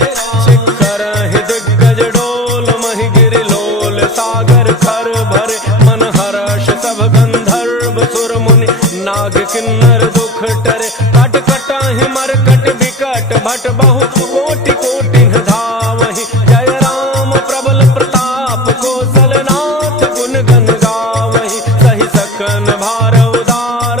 चेक करहि दिग्गज डोल, महि गिरि लोल। सागर खर भरे मन हर्ष, सब गंधर्व सुर मुनि। नाग किन्नर दुख टरे, कट कटाहि मरकट विकट। भट बहु कोटि कोटि धावहि, जय राम प्रबल प्रताप। कौशल नाथ गुण गन गावहि, सहि सकन भार उदार।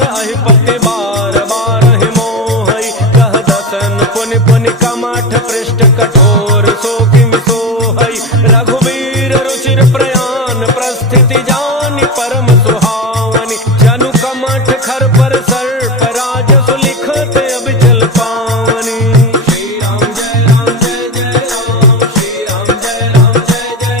अहिपति बार बार मोहि, कह दसन पुनि पुनि कमठ पृष्ठ। कठोर सो किमि सोहै, रघुवीर रुचिर प्रयान। प्रस्थिति जानि परम सुहावनी, जनु कमठ खर पर सर्प। राजसु लिखत अबिचल पावनी। श्री राम जय राम जय जय राम, श्री राम जय राम जय जय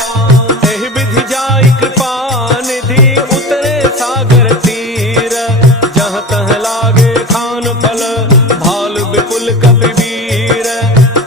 राम। एहि विधि जाई कृपा निधि, उतरे सागर तीर। जहाँ तह लागे खान फल, भालु विपुल कपि वीर।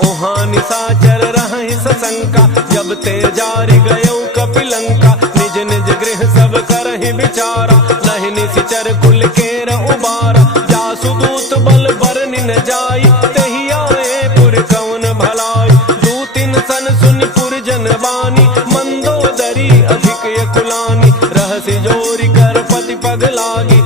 ओहाँ निशाचर रहहि सशंका, जब ते जारि गयौ कपि लंका। निज निज गृह सब करहि विचारा, नहीं निशिचर कुल केर उबारा। जासु दूत बल बरनि न जाई, तेहि आए पुर कौन भलाई। दूतिन सन सुनि पुर जन बानी, मंदोदरी अधिक यकुलानी। रहसि जोरि कर पति पग लागी,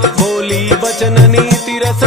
बोली बचन नीति रस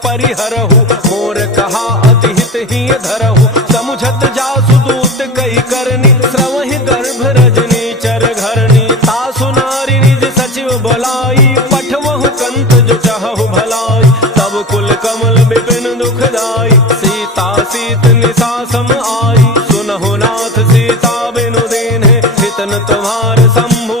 परिहरहु, मोर कहा अति हित ही धरहु। समुझत जासु दूत कई करनी, श्रवहि गर्भ रजनी चर घरनी। तासु नारी निज सचिव बुलाई, पठवहु कंत जो चाहु भलाई। तब कुल कमल विपिन दुखदाई, सीता सीत निशा सम आई। सुनहु नाथ सीता बिनु दीन्हे, हितन तुम्हार शंभु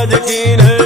अज कीन्हे।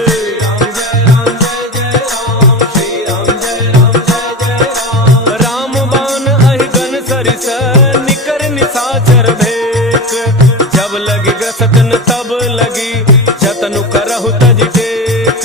राम बाण अहिगन सरिस, निकर निशाचर भेक। जब लगी ग्रसतन तब लगी, जतनु करहु तज टेक।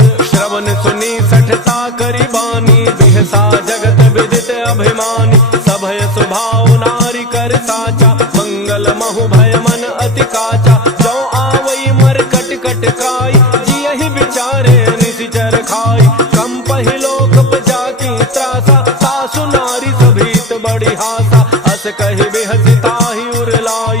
श्रवण सुनी सठता करी बानी, बिहसा जगत विदित अभिमानी। सभय स्वभाव नारी कर साचा, मंगल महु भय मन अति काचा। जो आवई मर कट कट काई, जियहि विचारे निशिचर खाई। कम पहिलोक जाकी त्रासा, सासु नारी सभीत बड़ी हासा। अस कहि बिहसि ताहि उरलाई,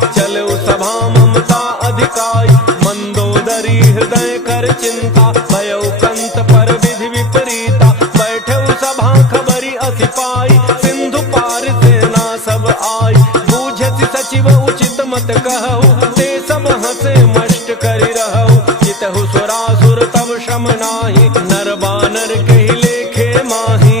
चलऊ सभा ममता अधिकाई। मंदोदरी हृदय कर चिंता, भयउ कंत पर विधि विपरीता। बैठऊ सभा खबरी अति पाई, सिंधु पार सेना सब आई। बूझति सचिव उचित मत कहु, ते सब हंसे मष्ट करि रहु। जितहु सुरासुर तब शम नाही, नर बानर कहि लेखे माही।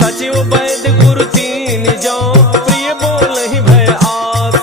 सचिव वैद्य गुरु तीन जौ, प्रिय बोलहि भय आस।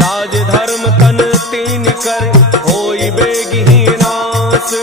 राज धर्म तन तीन कर, होई बेगहि नास।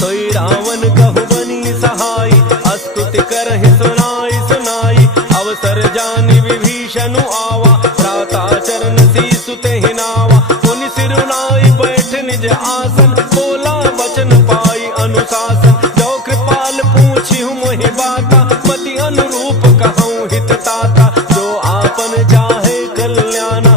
सोई रावण कहु बनी सहाई, स्तुति करहि सुनाई सुनाई। अवसर जानि विभीषण आवा, भ्राता चरण सीसु तेहि नावा। मुनि सिरुनाई बैठ निज आसन, बोला वचन पाई अनुशासन। जो कृपाल पूछिहु मोहि बाता, पति अनुरूप कहूँ हित ताता। जो आपन चाहे कल्याणा,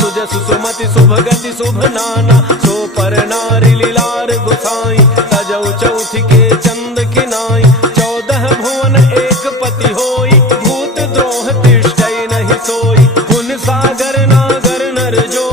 सुजसु सुमति शुभ गति शुभ नाना। सो पर नारी लीलार गुसाई, तजौ चौथि के चंद किनाई। 14 भुवन एक पति होई, भूत द्रोह तिष्ठै नहीं सोई। पुन सागर नागर नर जो,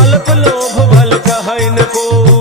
अल्प लोभ भल कहै न कोउ।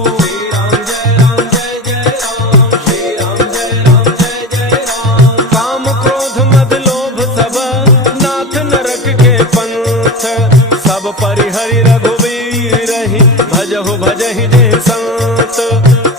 काम क्रोध मद लोभ सब, नाथ नरक के पंथ। सब परिहरि रघुबीर ही, भजहु भजहि जे संत।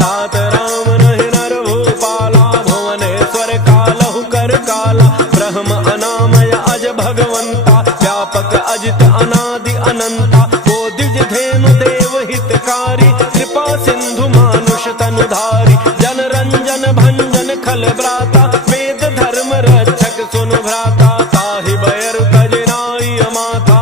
तात राम नहि नर भूपाला, भुवनेश्वर कालहु कर काला। ब्रह्म अनामय अज भगवंता, व्यापक अजित अनादि अनंता। को द्विज धेनु देव हितकारी, कृपा सिंधु मानुष तनुधारी। जन रंजन भंजन खल ब्राता, वेद धर्म रक्षक सुन भ्राता। ताहि बयरु तज नाई अमाता,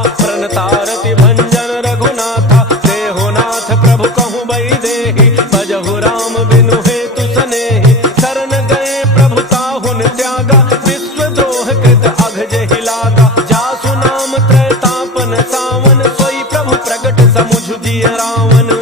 प्रणतारति भंजन रघुनाथा। देहो नाथ प्रभु कहूँ बई देहि, भजहु राम बिनु हेतु सनेहि। शरण गए प्रभु ताहुन त्यागा, विश्व द्रोह कृत अघ जेहि लागा। जासु नाम त्रैतापन सावन, सोई प्रभु प्रगट समुझ जिय रावण।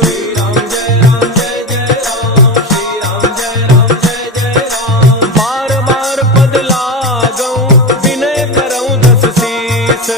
बार बार पद लागऊं, विनय करऊं दस शीस।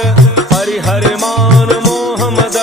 परिहरि मान मोह मद,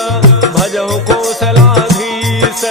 भजहु कौशलाधीश।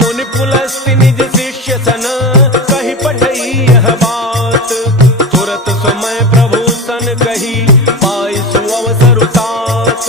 मुनि पुलस्ति निज शिष्य सन, कहि पठई यह बात। तुरत समय प्रभु सन कही, पाई सुअवसर तात।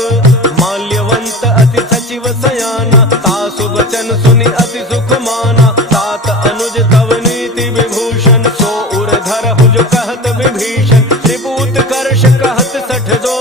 माल्यवंत अति सचिव सयाना, तासु वचन सुनि अति सुख माना। तात अनुज तव नीति विभूषण, सो उर धरहु जो कहत विभीषण। त्रिपूत कर्ष कहत सठ दो,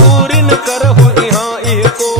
दूरि न करहु इहाँ इह को।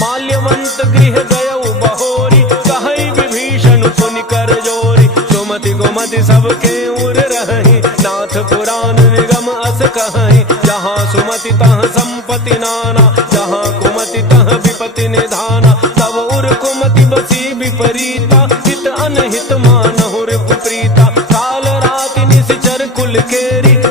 माल्यवंत गृह गयउ बहोरी, कहई विभीषण सुनि कर जोरी। सुमति गुमति सबके उर रही, नाथ पुराण निगम अस कहई। जहाँ सुमति तहाँ संपत्ति नाना, जहाँ कुमति तहाँ विपत्ति निधाना। तब उर कुमति बसी विपरीता, हित अनहित मानहु रिपु प्रीता। काल राति निशिचर कुल केरी,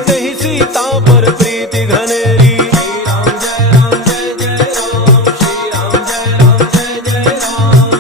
तहि सीता पर प्रीति घनेरी।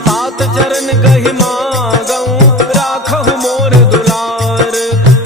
तात चरण गहि मागऊं, राखहु मोर दुलार।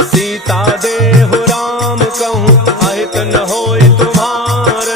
सीता देहु राम कहूँ, अहित न होई तुम्हार।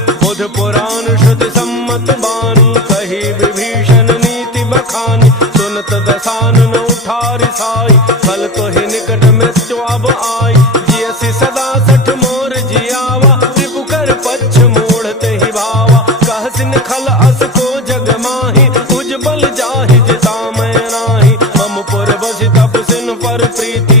बुध पुराण श्रुति सम्मत बानी, कही विभीषण नीति बखानी। सुनत दसानन उठारि साई, भल तो ही निकट मृत्यु अब आई। जियसि सदा सठ मोर जियावा, रिपु कर पच्छ मोड़ते ही भावा। कहसिन खल अस को जग माही, उजबल जाहि जिता मैं नाही। मम पुर बसि तपसिन पर प्रीति,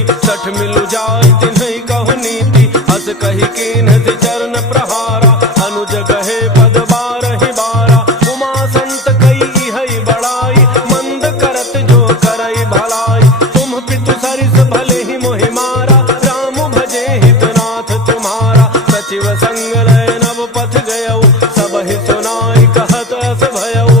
सठ मिलु जाय तिन्हि कहु नीति। हस कहि कीन्ह चरण प्रहारा, अनुज कहे पद बारहि बारा। उमा संत कई हई बड़ाई, मंद करत जो करई भलाई। तुम पितु सरिस भले ही मोहि मारा, राम भजे हितनाथ तुम्हारा। सचिव संग लय नव पथ गयऊ, सब ही सुनाई कहत अस भयऊ।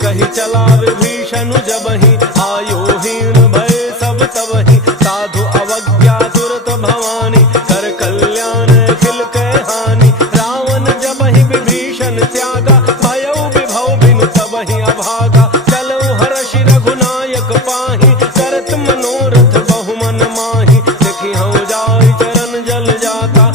कही चला विभीषण जबहि, आयुहीन भय सब तबहि। साधु अवज्ञा तुरत भवानी, कर कल्याण खिल के हानि। रावण जबहि विभीषण त्यागा, भयउ विभव बिनु तबहि अभागा। चलऊ हर्षि रघुनायक पाहि, करत मनोरथ बहु मन माहि। देखि हऊँ जाय चरण जल जाता,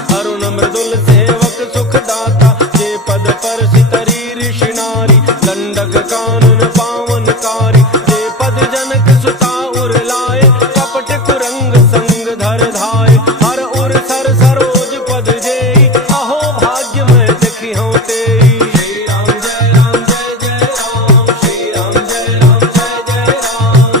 अरुण मृदुल सेवक सुख दाता। जे पद परसि तरी ऋषि नारी, दंडक कानन पावनकारी। जे पद जनक सुता उर लाए, कपट कुरंग संग धर धाय। हर उर सर सरोज पद जेई, अहो भाग्य मैं देखी हूँ तेई। श्री राम जय राम जय जय राम, श्री राम जय राम जय जय राम।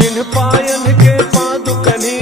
जिन्ह पायन के पादुकनी,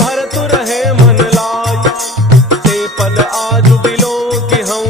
भरत रहे मन लाज। ते पद आजु बिलो कि हूँ,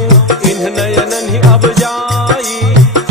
इन्ह नयनन ही अब जाई।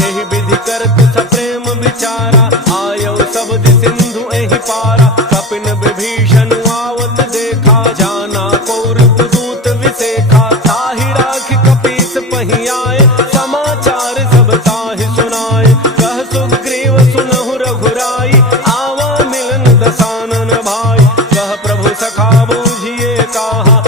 एहि विधि करत सप्रेम विचारा, आयौ शब्द सिंधु एहि पारा। कपिन विभीषण आवत देखा, जाना कौरव दूत विसेखा। ताहि राखि कपीस पहि आए, समाचार सब ताहि सुनाए। कह सुग्रीव सुनहु रघुराई, आवा मिलन दसानन भाई। कह प्रभु सखा बूझिए काहा,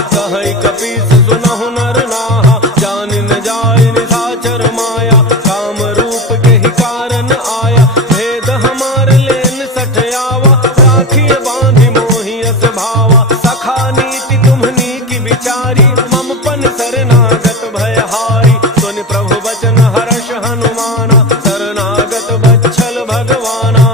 कहै कपीस सुनहु नर नाहा। जान न जाय निशाचर माया, काम रूप के ही कारण आया। भेद हमार लेन सठ आवा, राखिए बांधि मोहि अस भावा। सखा नीति तुम्हनी की विचारी, मम पन शरणागत भयहारी। सुनि प्रभु वचन हर्ष हनुमाना, शरणागत वत्सल भगवाना।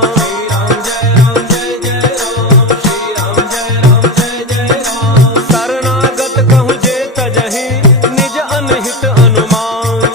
श्री राम जय राम जय जय राम, श्री राम जय राम जय जय राम। शरणागत कहु जे तजहि, निज अनहित अनुमान।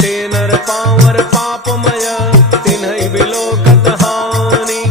ते नर पावर पापमय, तिन्हि बिलोकत हानि।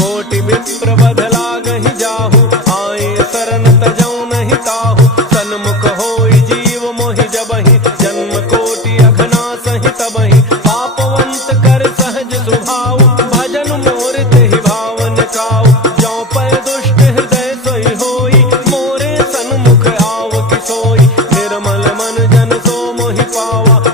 कोटि विप्र बध लागहि जाहु, आए शरण तजौ नहीं ताहु। सन्मुख होई जीव मोहि जबहि, जन्म कोटि अघनासहि तबहि। पापवंत कर सहज सुभाव, भजन मोर तेहि भावन काऊ। जौ पै दुष्ट हृदय सोई होई, मोरे सन्मुख आव कि सोई। निर्मल मन जन सो मोहि पावा,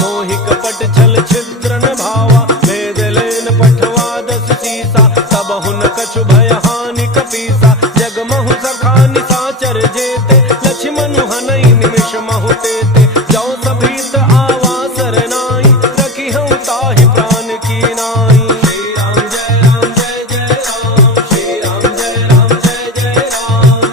मोहि कपट छल छिद्र न भावा। वेद लेन पठवा दस सीसा, तब हुन कछु भय हानि कपीसा। जग महु सखा निशाचर जेते, लक्ष्मण हनई निमिष महु तेते। जौ सभीत आवा सरनाई, रखी हूँ ताहि प्राण की नाई। श्री राम जय राम जय जय राम, श्री राम जय राम जय जय राम।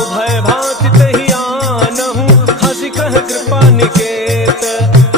उभय भांति तहि आनहु, हंसि कह कृपा निकेत।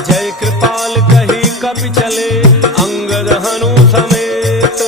जय कृपाल कही कपि चले, अंगद हनु समेत।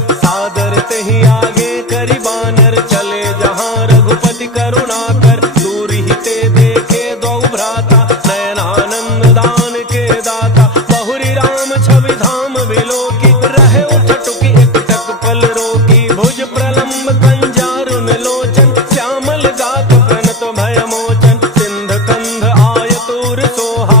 सादर तहि आगे करि बानर, चले जहाँ रघुपति करुणा कर। दूर ही ते देखे दो भ्राता, नयनानंद दान के दाता। बहुरी राम छवि धाम बिलोकी, रहे उठ टुकी एक टक पल रोकी। भुज प्रलम्ब कंजारुन लोचन, श्यामल गात प्रणत भय मोचन। सिंध कंध आयतुर सोहा,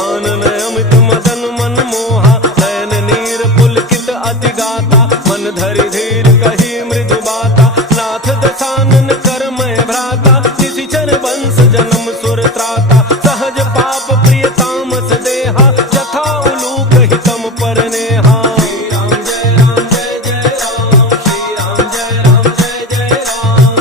आनन अमित मदन मन मोहा। नयन नीर पुलकित अति गाता, मन धरि धीर कही मृदु बाता। नाथ दसानन कर मैं भ्राता, निशिचर वंश जन्म सुर त्राता। सहज पाप प्रिय तामस देहा, जथा उलूक हितम पर नेहा। श्री राम जय राम जय जय राम, श्री राम जय राम जय जय राम।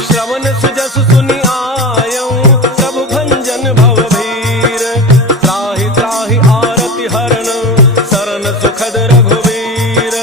श्रवण सुजस सुनि आयऊँ, प्रभु भंजन भव भीर। त्राहि त्राहि आरति हरण, शरण सुखद रघुवीर।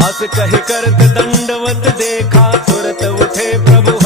अस कहि करत दंडवत देखा, तुरत उठे प्रभु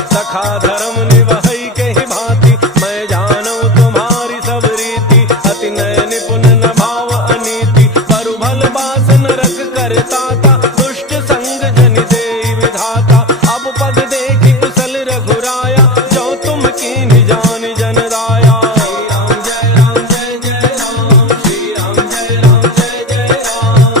सखा धर्म निवहई के ही भांति, मैं जानू तुम्हारी सब रीति, अति नय निपुण न भाव अनीति, परु भल बास नरक करता था, दुष्ट संग जनि देई विधाता, अब पद देखी कुशल रघुराया, जो तुम कीन्ही जान जन दाया। श्री राम जय जय राम, श्री राम जय जय राम,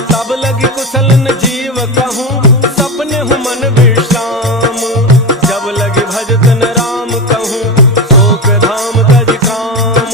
तब लगी कुशल न जीव कहूँ, सपने हूँ मन विश्राम, जब लगी भजत न राम कहूँ, शोक धाम तज काम,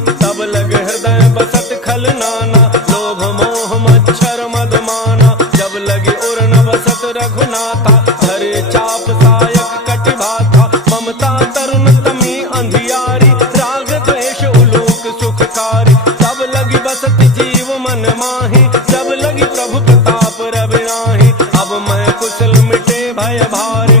तब लगे हृदय बसत खल नाना, लोभ मोह मच्छर मद माना, जब लगी उर न बसत रघुनाथा, धरे चाप सायक कटि भाथा, ममता तरुण तमी अंधियारी, राग द्वेष उलूक सुखकारी, तब लगी बसत जीव मन माही, जब लगी प्रभु प्रताप रविनाही, अब मैं कुशल मिटे भय भारे,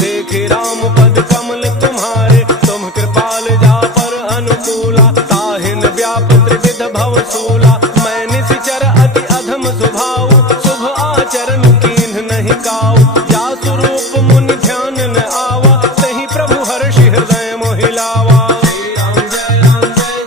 देखे राम पद कमल तुम्हारे, तुम कृपाल जा पर अनुकूला, ताहिन व्याप त्रिविध भव सूला, मैं निशिचर अति अधम स्वभाव, शुभ आचरण कीन्ह नहीं काऊ, जा स्वरूप मुनि ध्यान न आवा, तहि प्रभु हर्षि हृदय मोहि लावा। श्री राम जय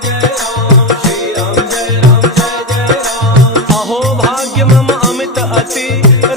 जय राम, श्री राम जय जय राम, अहो भाग्य मम अमित अति,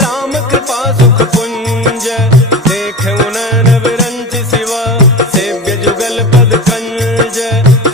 राम कृपा सुख पुंज, देखे नयन विरंच शिव, सेव्य जुगल पद कंज,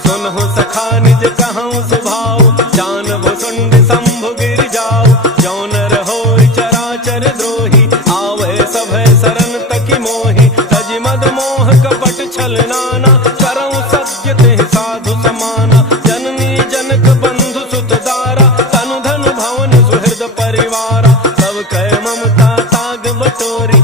सुनहु सखा निज कहूँ सुभाव, जान भुसुंड शंभु गिर जाऊ, जौन रहो चराचर द्रोही, आवे सभय शरण तकी मोहि, तज मद मोह कपट छल नाना, करऊँ सत्य तेहि साधु समाना, जननी जनक बंधु सुत दारा, तनु धनु भवन सुहृद परिवारा, सब कह ममता ताग बटोरी,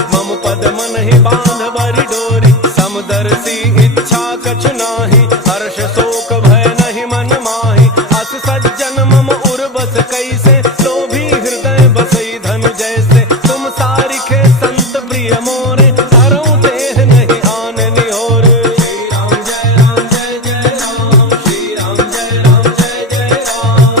मम पद मन ही बांध बरि डोरी, समदर्शी इच्छा कछु नाही, हर्ष शोक भय नहीं मन माही, अस सज्जन मम उर बस कैसे, लोभी हृदय बसई धनु जैसे, तुम सारिखे संत प्रिय मोरे, धरऊँ देह नहीं आन निहोरे। श्री राम जय जय राम, श्री राम जय जय राम,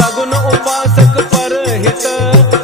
सगुन उपासक पर हित,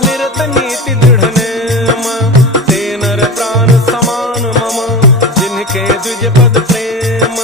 निरत नीति दृढ़ नेम, ते नर प्राण समान मम, जिनके द्विज पद प्रेम,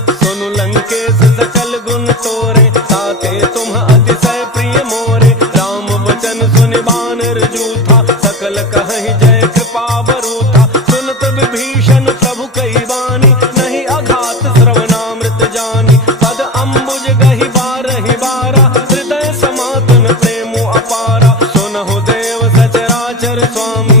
सुनु लंकेश सकल गुण तोरे, ताते तुम अतिशय प्रिय मोरे, राम वचन सुनि बानर जूथा, सकल कहहि जय कृपा बरूथा, सुनत विभीषण प्रभु कई बानी, नहीं अघात श्रवणामृत जानी, पद अम्बुज गहि बारहि बारा, हृदय समातन प्रेमो अपारा, सुनहु देव सचराचर स्वामी,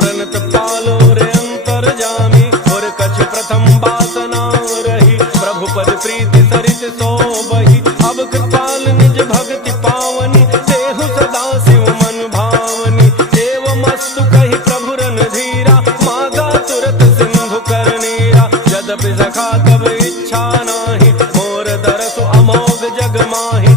प्रणत पालो रे अंतर जामी, और कछु प्रथम वासना रही, प्रभु पद प्रीति सरित सोबहि, अब कृपाल निज भक्ति पावनी, देहु सदा शिव मन भावनी, एवं अस्तु कहि प्रभु रणधीरा, मागा तुरत सिंधु कर नीरा, यद्यपि सखा तब इच्छा नाही, मोर दरसु अमोघ जग माही,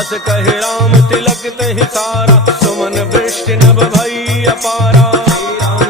अस कहि राम तिलक तहि सारा, सुमन वृष्टि नभ भई अपारा। श्री राम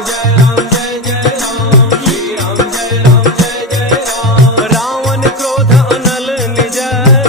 जय जय राम, श्री राम जय जय राम, रावण क्रोध अनल निज,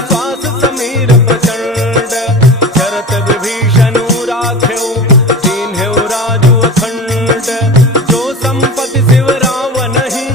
श्वास समीर प्रचंड, चरत विभीषण राखेउ, दीन्हेउ राजु अखंड, जो संपत्ति शिव रावण ही,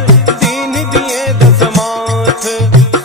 दीन दिए दस माथ,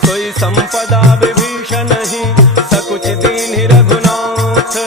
सोई संपदा विभीषण ही, सकुच दीन्हि रघुनाथ,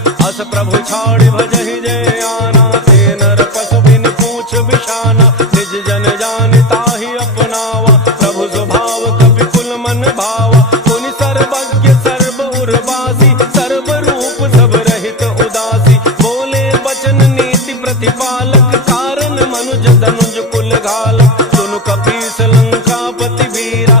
अस प्रभु छाड़ भजहि जय आना, ते नर पशु बिन पूछ बिषाना, निज जन जान ताहि अपनावा, प्रभु स्वभाव कपि कुल मन भावा, मुनि सर्वज्ञ सर्व उर्वासी, सर्व रूप सब रहित उदासी, बोले बचन नीति प्रतिपालक, कारण मनुज धनुज कुल घालक, सुनु कपीस लंकापति वीरा,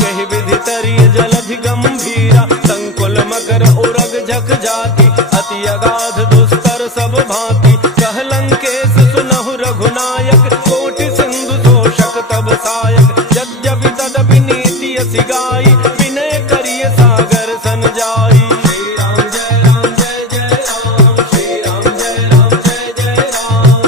कहि विधि तरिय जलधि गंभीरा, संकुल मकर उरग झक जाति, अति अगाध दुस्तर सब भांति, कह लंकेश सुनहु रघुनायक, कोटि सिंधु तोषक तब सायक, यद्यपि तदपि नीति असि गाई, विनय करिय सागर सन जाई। श्री राम जय जय राम, श्री राम जय जय राम,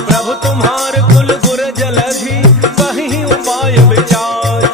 प्रभु तुम्हार कुल गुर जलधि, कहीं उपाय विचार,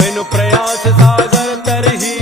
बिनु प्रयास सागर तरही,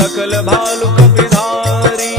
सकल भालु कपिधारी,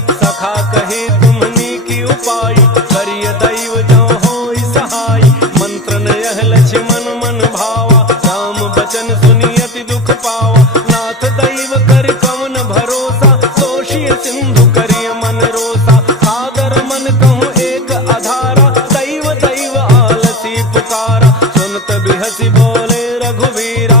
सखा कही तुमनी की उपाय, करिय दैव जो होई सहाय, मंत्र न यह लक्ष्मण मन भावा, राम बचन सुनी अति दुख पावा। नाथ दैव कर कवन भरोसा, दोषी सिंधु करिय मन रोसा। आदर मन कहूँ एक आधारा, दैव दैव आलसी पुकारा। सुनत बिहसी बोले रघुवीरा,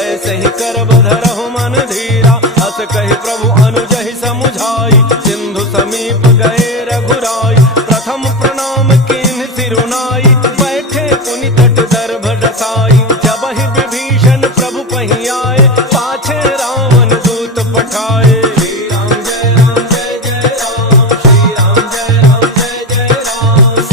ऐसे ही कर बधरहु मन धीरा। हस कहि प्रभु अनुजहि समुझाई, सिंधु समीप गए रघुराई। प्रथम प्रणाम कीन्ह सिरुनाई, बैठे पुनि तट दर्भ डसाई। जब ही विभीषण प्रभु पही आए, पाछे रावण दूत पठाए। श्री राम जय राम जय जय राम, श्री राम जय राम जय जय राम।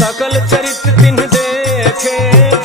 सकल चरित तिन्ह देखे,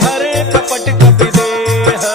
धरे कपट कपि देह।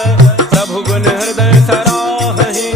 प्रभु गुण हृदय सराहहि,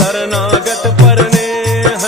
शरणागत परनेह।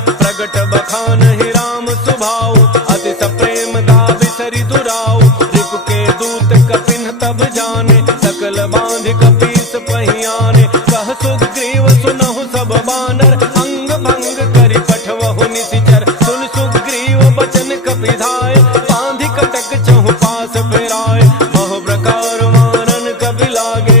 प्रगट बखानहि राम सुभाऊ, अति सप्रेम दाबिसरि दुराऊ। रिपु के दूत कपिन तब जाने, सकल बांध कपीस पहियाने। कह सुग्रीव सुनहु सब बानर, अंग भंग करि पठवहु निशिचर। सुन सुग्रीव बचन कपिधाय, बांधि कटक चहु पास फिराय। बहु प्रकार मारन कपि लागे,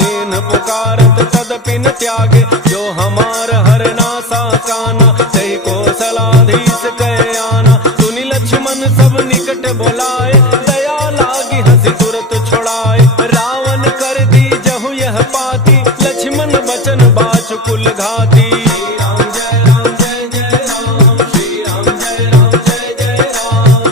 दीन पुकारत तदपि न त्यागे। जो हमार हरनासा काना, तहि कौशलाधीश कह आना। सुनि लक्ष्मण सब निकट बोलाए, दया लागी हंसी तुरत छुड़ाए। रावण कर दी जहु यह पाती, लक्ष्मण बचन बाचु कुल घाती। श्री राम जय राम जय जय राम, श्री राम जय राम जय जय राम।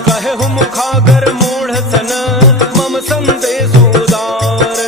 कहु मुखागर मूढ़ सन, मम संदेश उदार।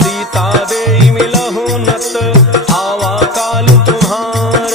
सीता देई मिलहु नत, आवा काल तुम्हार।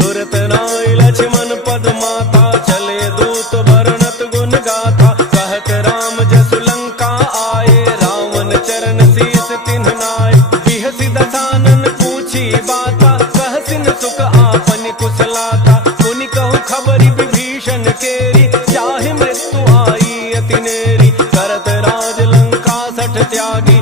तुरत नाय लक्ष्मण पद माता, चले दूत बरनत गुण गाथा। कहत राम जसु लंका आए, रावण चरण शीस तिन्ह नाय। बिहसि दसानन पूछी बाता, कहसिन सुख आपन कुशलाता। मुनि कहु खबरि विभीषण केरी, जाहि मृत्यु आई अति नेरी। करत राज लंका सठ त्यागी,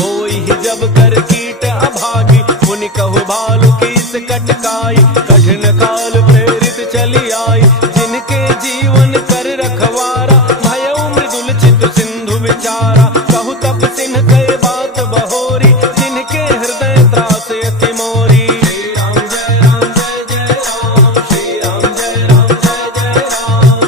होई ही जब कर कीट अभागी। मुनि कहु भालु कीस कटकाई, कठिन काल प्रेरित चली आई। जिनके जीवन कर रखवारा, भयउ मृदुल चित सिंधु विचारा। कहु तप सिन्ह कहे बात बहोरी, जिनके हृदय त्रास अति मोरी। श्री राम जय राम जय जय राम, श्री राम जय राम जय जय राम।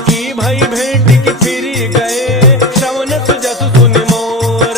की भई भेंट की फिरी गए, श्रवण सुजसु सुनि मोर।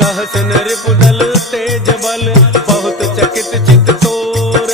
कहसिन रिपुदल तेज बल, बहुत चकित चित तोर।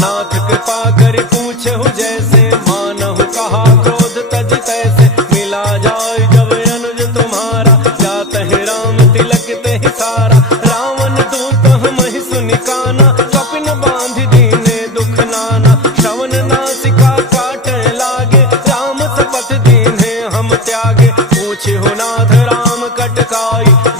नाथ कृपा करि पूछहु जैसे, मानहु कहा क्रोध तज तैसे। मिला जाय जब अनुज तुम्हारा, जातहि राम तिलक तेहि सारा। रावण दूत हमहि सुनि काना, कपिन बांधि दीने दुख नाना। श्रवण नासिका काटे लागे, राम सपथ दीन्हे हम त्यागे। पूछहु नाथ राम कटकाई,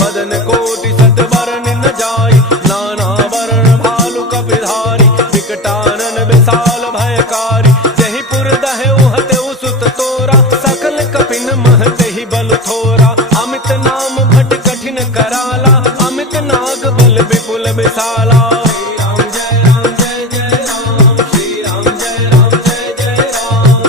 बदन कोटि सत बरन न जाई। नाना वरण भालु कपिधारी, विकटानन विशाल भयकारी। जहि पुर दहउ हतउ सुत तोरा, सकल कपिन मह तेहि बल थोरा। अमित नाम भट कठिन कराला, अमित नाग बल विपुल विशाला। श्री राम जय राम जय जय राम, श्री राम जय राम जय जय राम।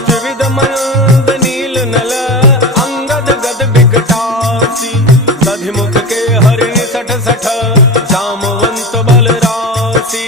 त्रिविध मयंद नील नल, अंगद गद विकटासी। दधिमुख के हरिणि सठ सठ, जामवंत बल राशि।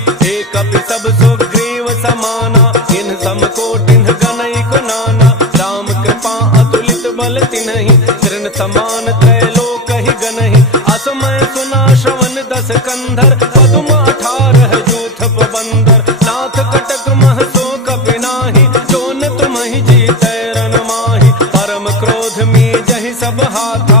एक कपि सब सुग्रीव समाना, इन सम कोटिन्ह गनैक नाना। राम कृपा अतुलित बल तिन्हि, तृण समान त्रैलोक ही गनहि। असमय सुना श्रवण दस कंधर, पदुम 18 जूथ बंदर। नाथ कटक मह सो कपि नाही, जोन तुम्हि जीतै रन माहि। परम क्रोध में जहि सब हाथा,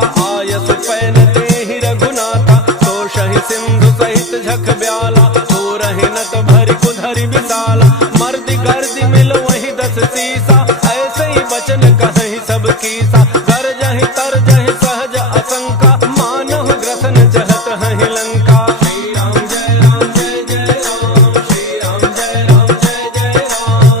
आय सुपैन तेहि रघुनाथा। तोषहि सिंधु सहित झख ब्याला, तोरहि नत भरि कुधरि विशाला। मर्दि गर्दि मिल वही 10 सीसा, ऐसे ही बचन कहि सब कीसा। गरजहि तरजहि सहज असंका, मानहु ग्रसन जहत हहि लंका। श्री राम जय राम जय जय राम, श्री राम जय राम जय जय राम।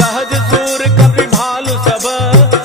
सहज सूर कपि भालु सब,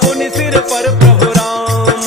पुनि सिर पर प्रभु राम।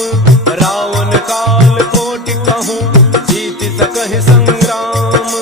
रावण काल कोटि कहूँ, जीति सकहि संग्राम।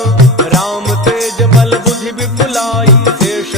राम तेज बल बुद्धि विपुलाई, शेष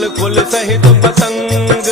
फल फूल सहित पतंग,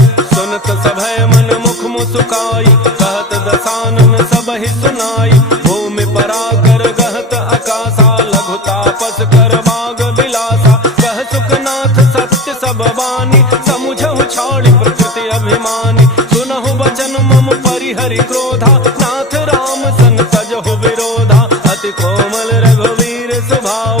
सुनत सभय मन मुख मुस्काई, कहत दसानन सबहि सुनाई। भूमि पराकर गहत आकाशा, लघु तापस कर बाग बिलासा। कह सुखनाथ सत्य सब बानी, समुझहु छाड़ी प्रकृति अभिमानी। सुनहु बचन मम परिहरि क्रोधा, नाथ राम सन तजहु विरोधा। अति कोमल रघुवीर स्वभाव,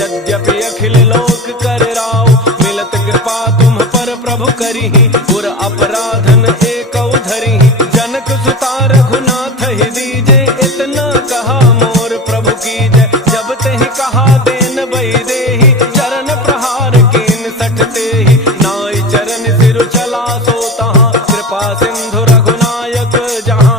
यद्यपि अखिल लोक कर राव। मिलत कृपा तुम पर प्रभु करिहि, पुर अपराधन एकौ धरिहि। जनक सुता रघुनाथ ही दीजे, इतना कहा मोर प्रभु कीजय। जब तेहि कहा देन बही देहि, चरण प्रहार कीन सठ तेहि। नाई चरण सिर चला सो तहाँ, कृपा सिंधु रघुनायक जहाँ।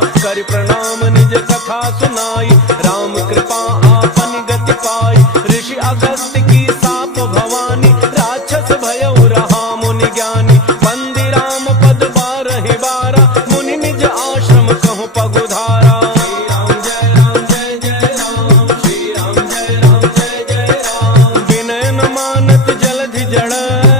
करि प्रणाम निज कथा सुनाई, राम कृपा आपन गति पाई। ऋषि अगस्त्य की साप भवानी, राक्षस भयउ रहा मुनि ज्ञानी। बंदी राम पद बारहि बारा, मुनि निज आश्रम कहु पगुधारा। श्री राम जय राम जय जय राम, श्री राम जय राम जय जय राम। विनय न मानत जलधि जड़,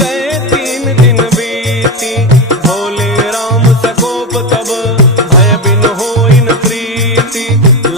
गए 3 दिन बीती। बोले राम सकोप तब, भय बिन होई न प्रीति।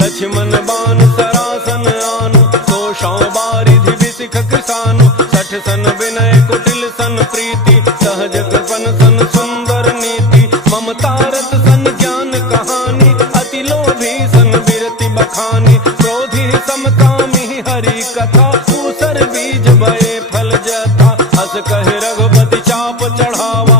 लक्ष्मण बान सरासन आनु, तोषौ बारिधि बिसिख कृसानु। 60 सन विनय कुटिल सन प्रीति, सहज कृपन सन सुंदर नीति। ममता रत सन ज्ञान कहानी, अति लोभी सन बिरति बखानी। क्रोधी समकामी हरि कथा, ऊसर बीज भये फल जथा। अस कहे रघुपति चाप चढ़ावा,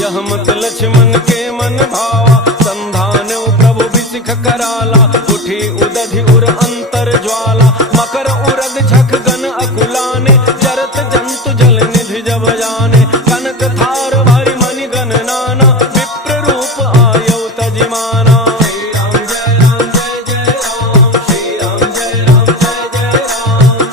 यह मत लक्ष्मण के मन भावा। संधान प्रभु बिसिख कराला, उठी उदधि उर अंतर ज्वाला। मकर उरग झख गन अकुलाने, जरत जंतु जल निधि जब जाने। कनक थार भरि मणि गण नाना, विप्र रूप आयउ तजिमाना। श्री राम जय राम जय जय राम, श्री राम जय राम जय जय राम।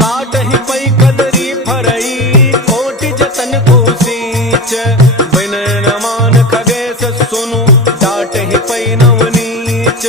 काटहि पै कदरी फरई, कोटि जतन को सींच। विनय न मान खगेश सुनु, डाटहि पै नवनीच।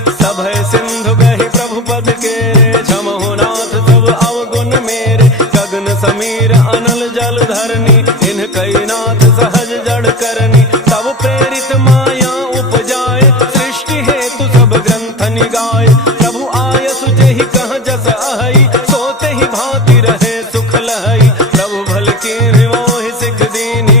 सभय सिंधु गहि प्रभु पद केरे, क्षमहु नाथ सब अवगुण मेरे। गगन समीर अनल जल धरनी, इन्ह कई नाथ सहज जड़ करनी। तब प्रेरित माया उपजाए, सृष्टि हेतु सब ग्रंथ निगाए। प्रभु आयसु जेहि कह जस अहई, सोते ही भांति रहे सुख लहई। प्रभु भल कीन्हि मोहि सिख दीन्हि,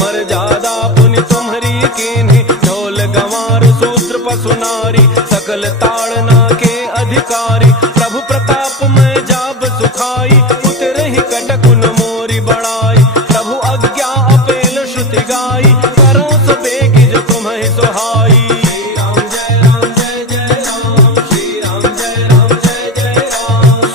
मर्यादा पुनि तुम्हरी कीन्हि। ढोल गंवार सूत्र पशु नारी, सकल ताड़ना के अधिकारी। प्रभु प्रताप में जाब सुखाई, उतरहि कटकुन मोरी बड़ाई। प्रभु आज्ञा अपेल श्रुति गाई, करो सो बेगी जो तुम्हें सुहाई। श्री राम जय राम जय जय राम, श्री राम जय राम जय जय राम।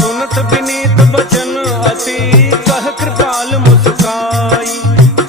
सुनत विनीत बचन अति, कह कृपाल मुस्काई।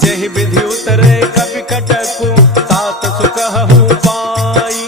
जेहि विधि उतरे कपि कटकु, तात सुकहु पाई।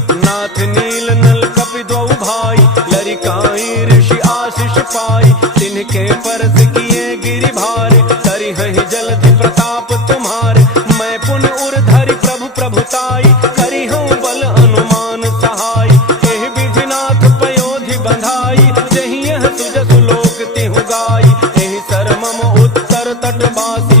नाथ नील नल कपि द्वौ भाई, लरिकाई ऋषि आशीष पाई। तिनके परस किए गिरि भारे, करिहहि जलधि प्रताप तुम्हारे। मैं पुन उर धरि प्रभु प्रभुताई, करिहूँ बल अनुमान सहाय। एहि विधि नाथ पयोधि बंधाई, जहि यह सुजसु लोक तिहु गाई। एहि सर मम उत्तर तटवासी,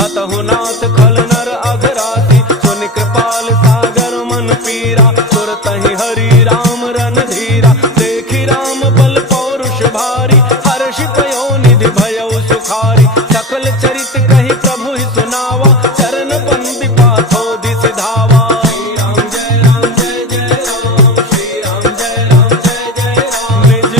हतहु नाथ खल नर अघरासी। सुनि कृपाल सागर मन पीरा, तुरतहि हरि राम रन धीरा। देखि राम बल पौरुष भारी, हर्षि पयोनिधि भयउ सुखारी। सकल चरित कहि प्रभु ही सुनावा, चरण बंदी पाथोधि सिधावा। श्री राम जय राम जय जय राम, श्री राम जय राम जय जय राम। निज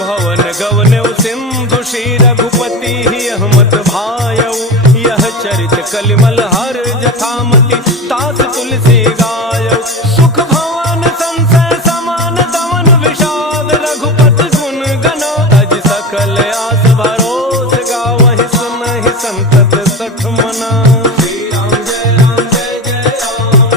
भवन गवनेउ सिंधु, श्री रघुपति ही अहमत भायउ। यह चरित कलिमल हर जथामति, तास तुलसी गायउ। सुख भवन संशय समान दमन विषाद, रघुपति गुण गना। तज सकल आस भरोस गावहि, सुनहि संतत सठ मना। श्री राम जय राम जय जय राम,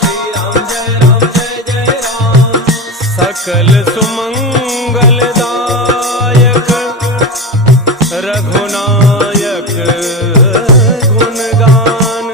श्री राम जय राम जय जय राम। सकल सुमंगल दायक, रघुनायक गुणगान।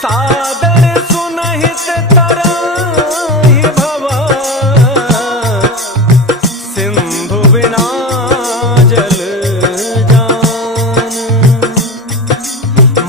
सादर सुनहित तराहि भव, सिंधु बिना जल जान।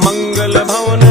मंगल भवन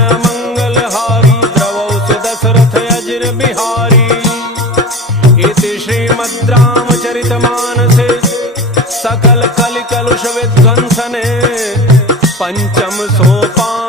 पंचम सोपान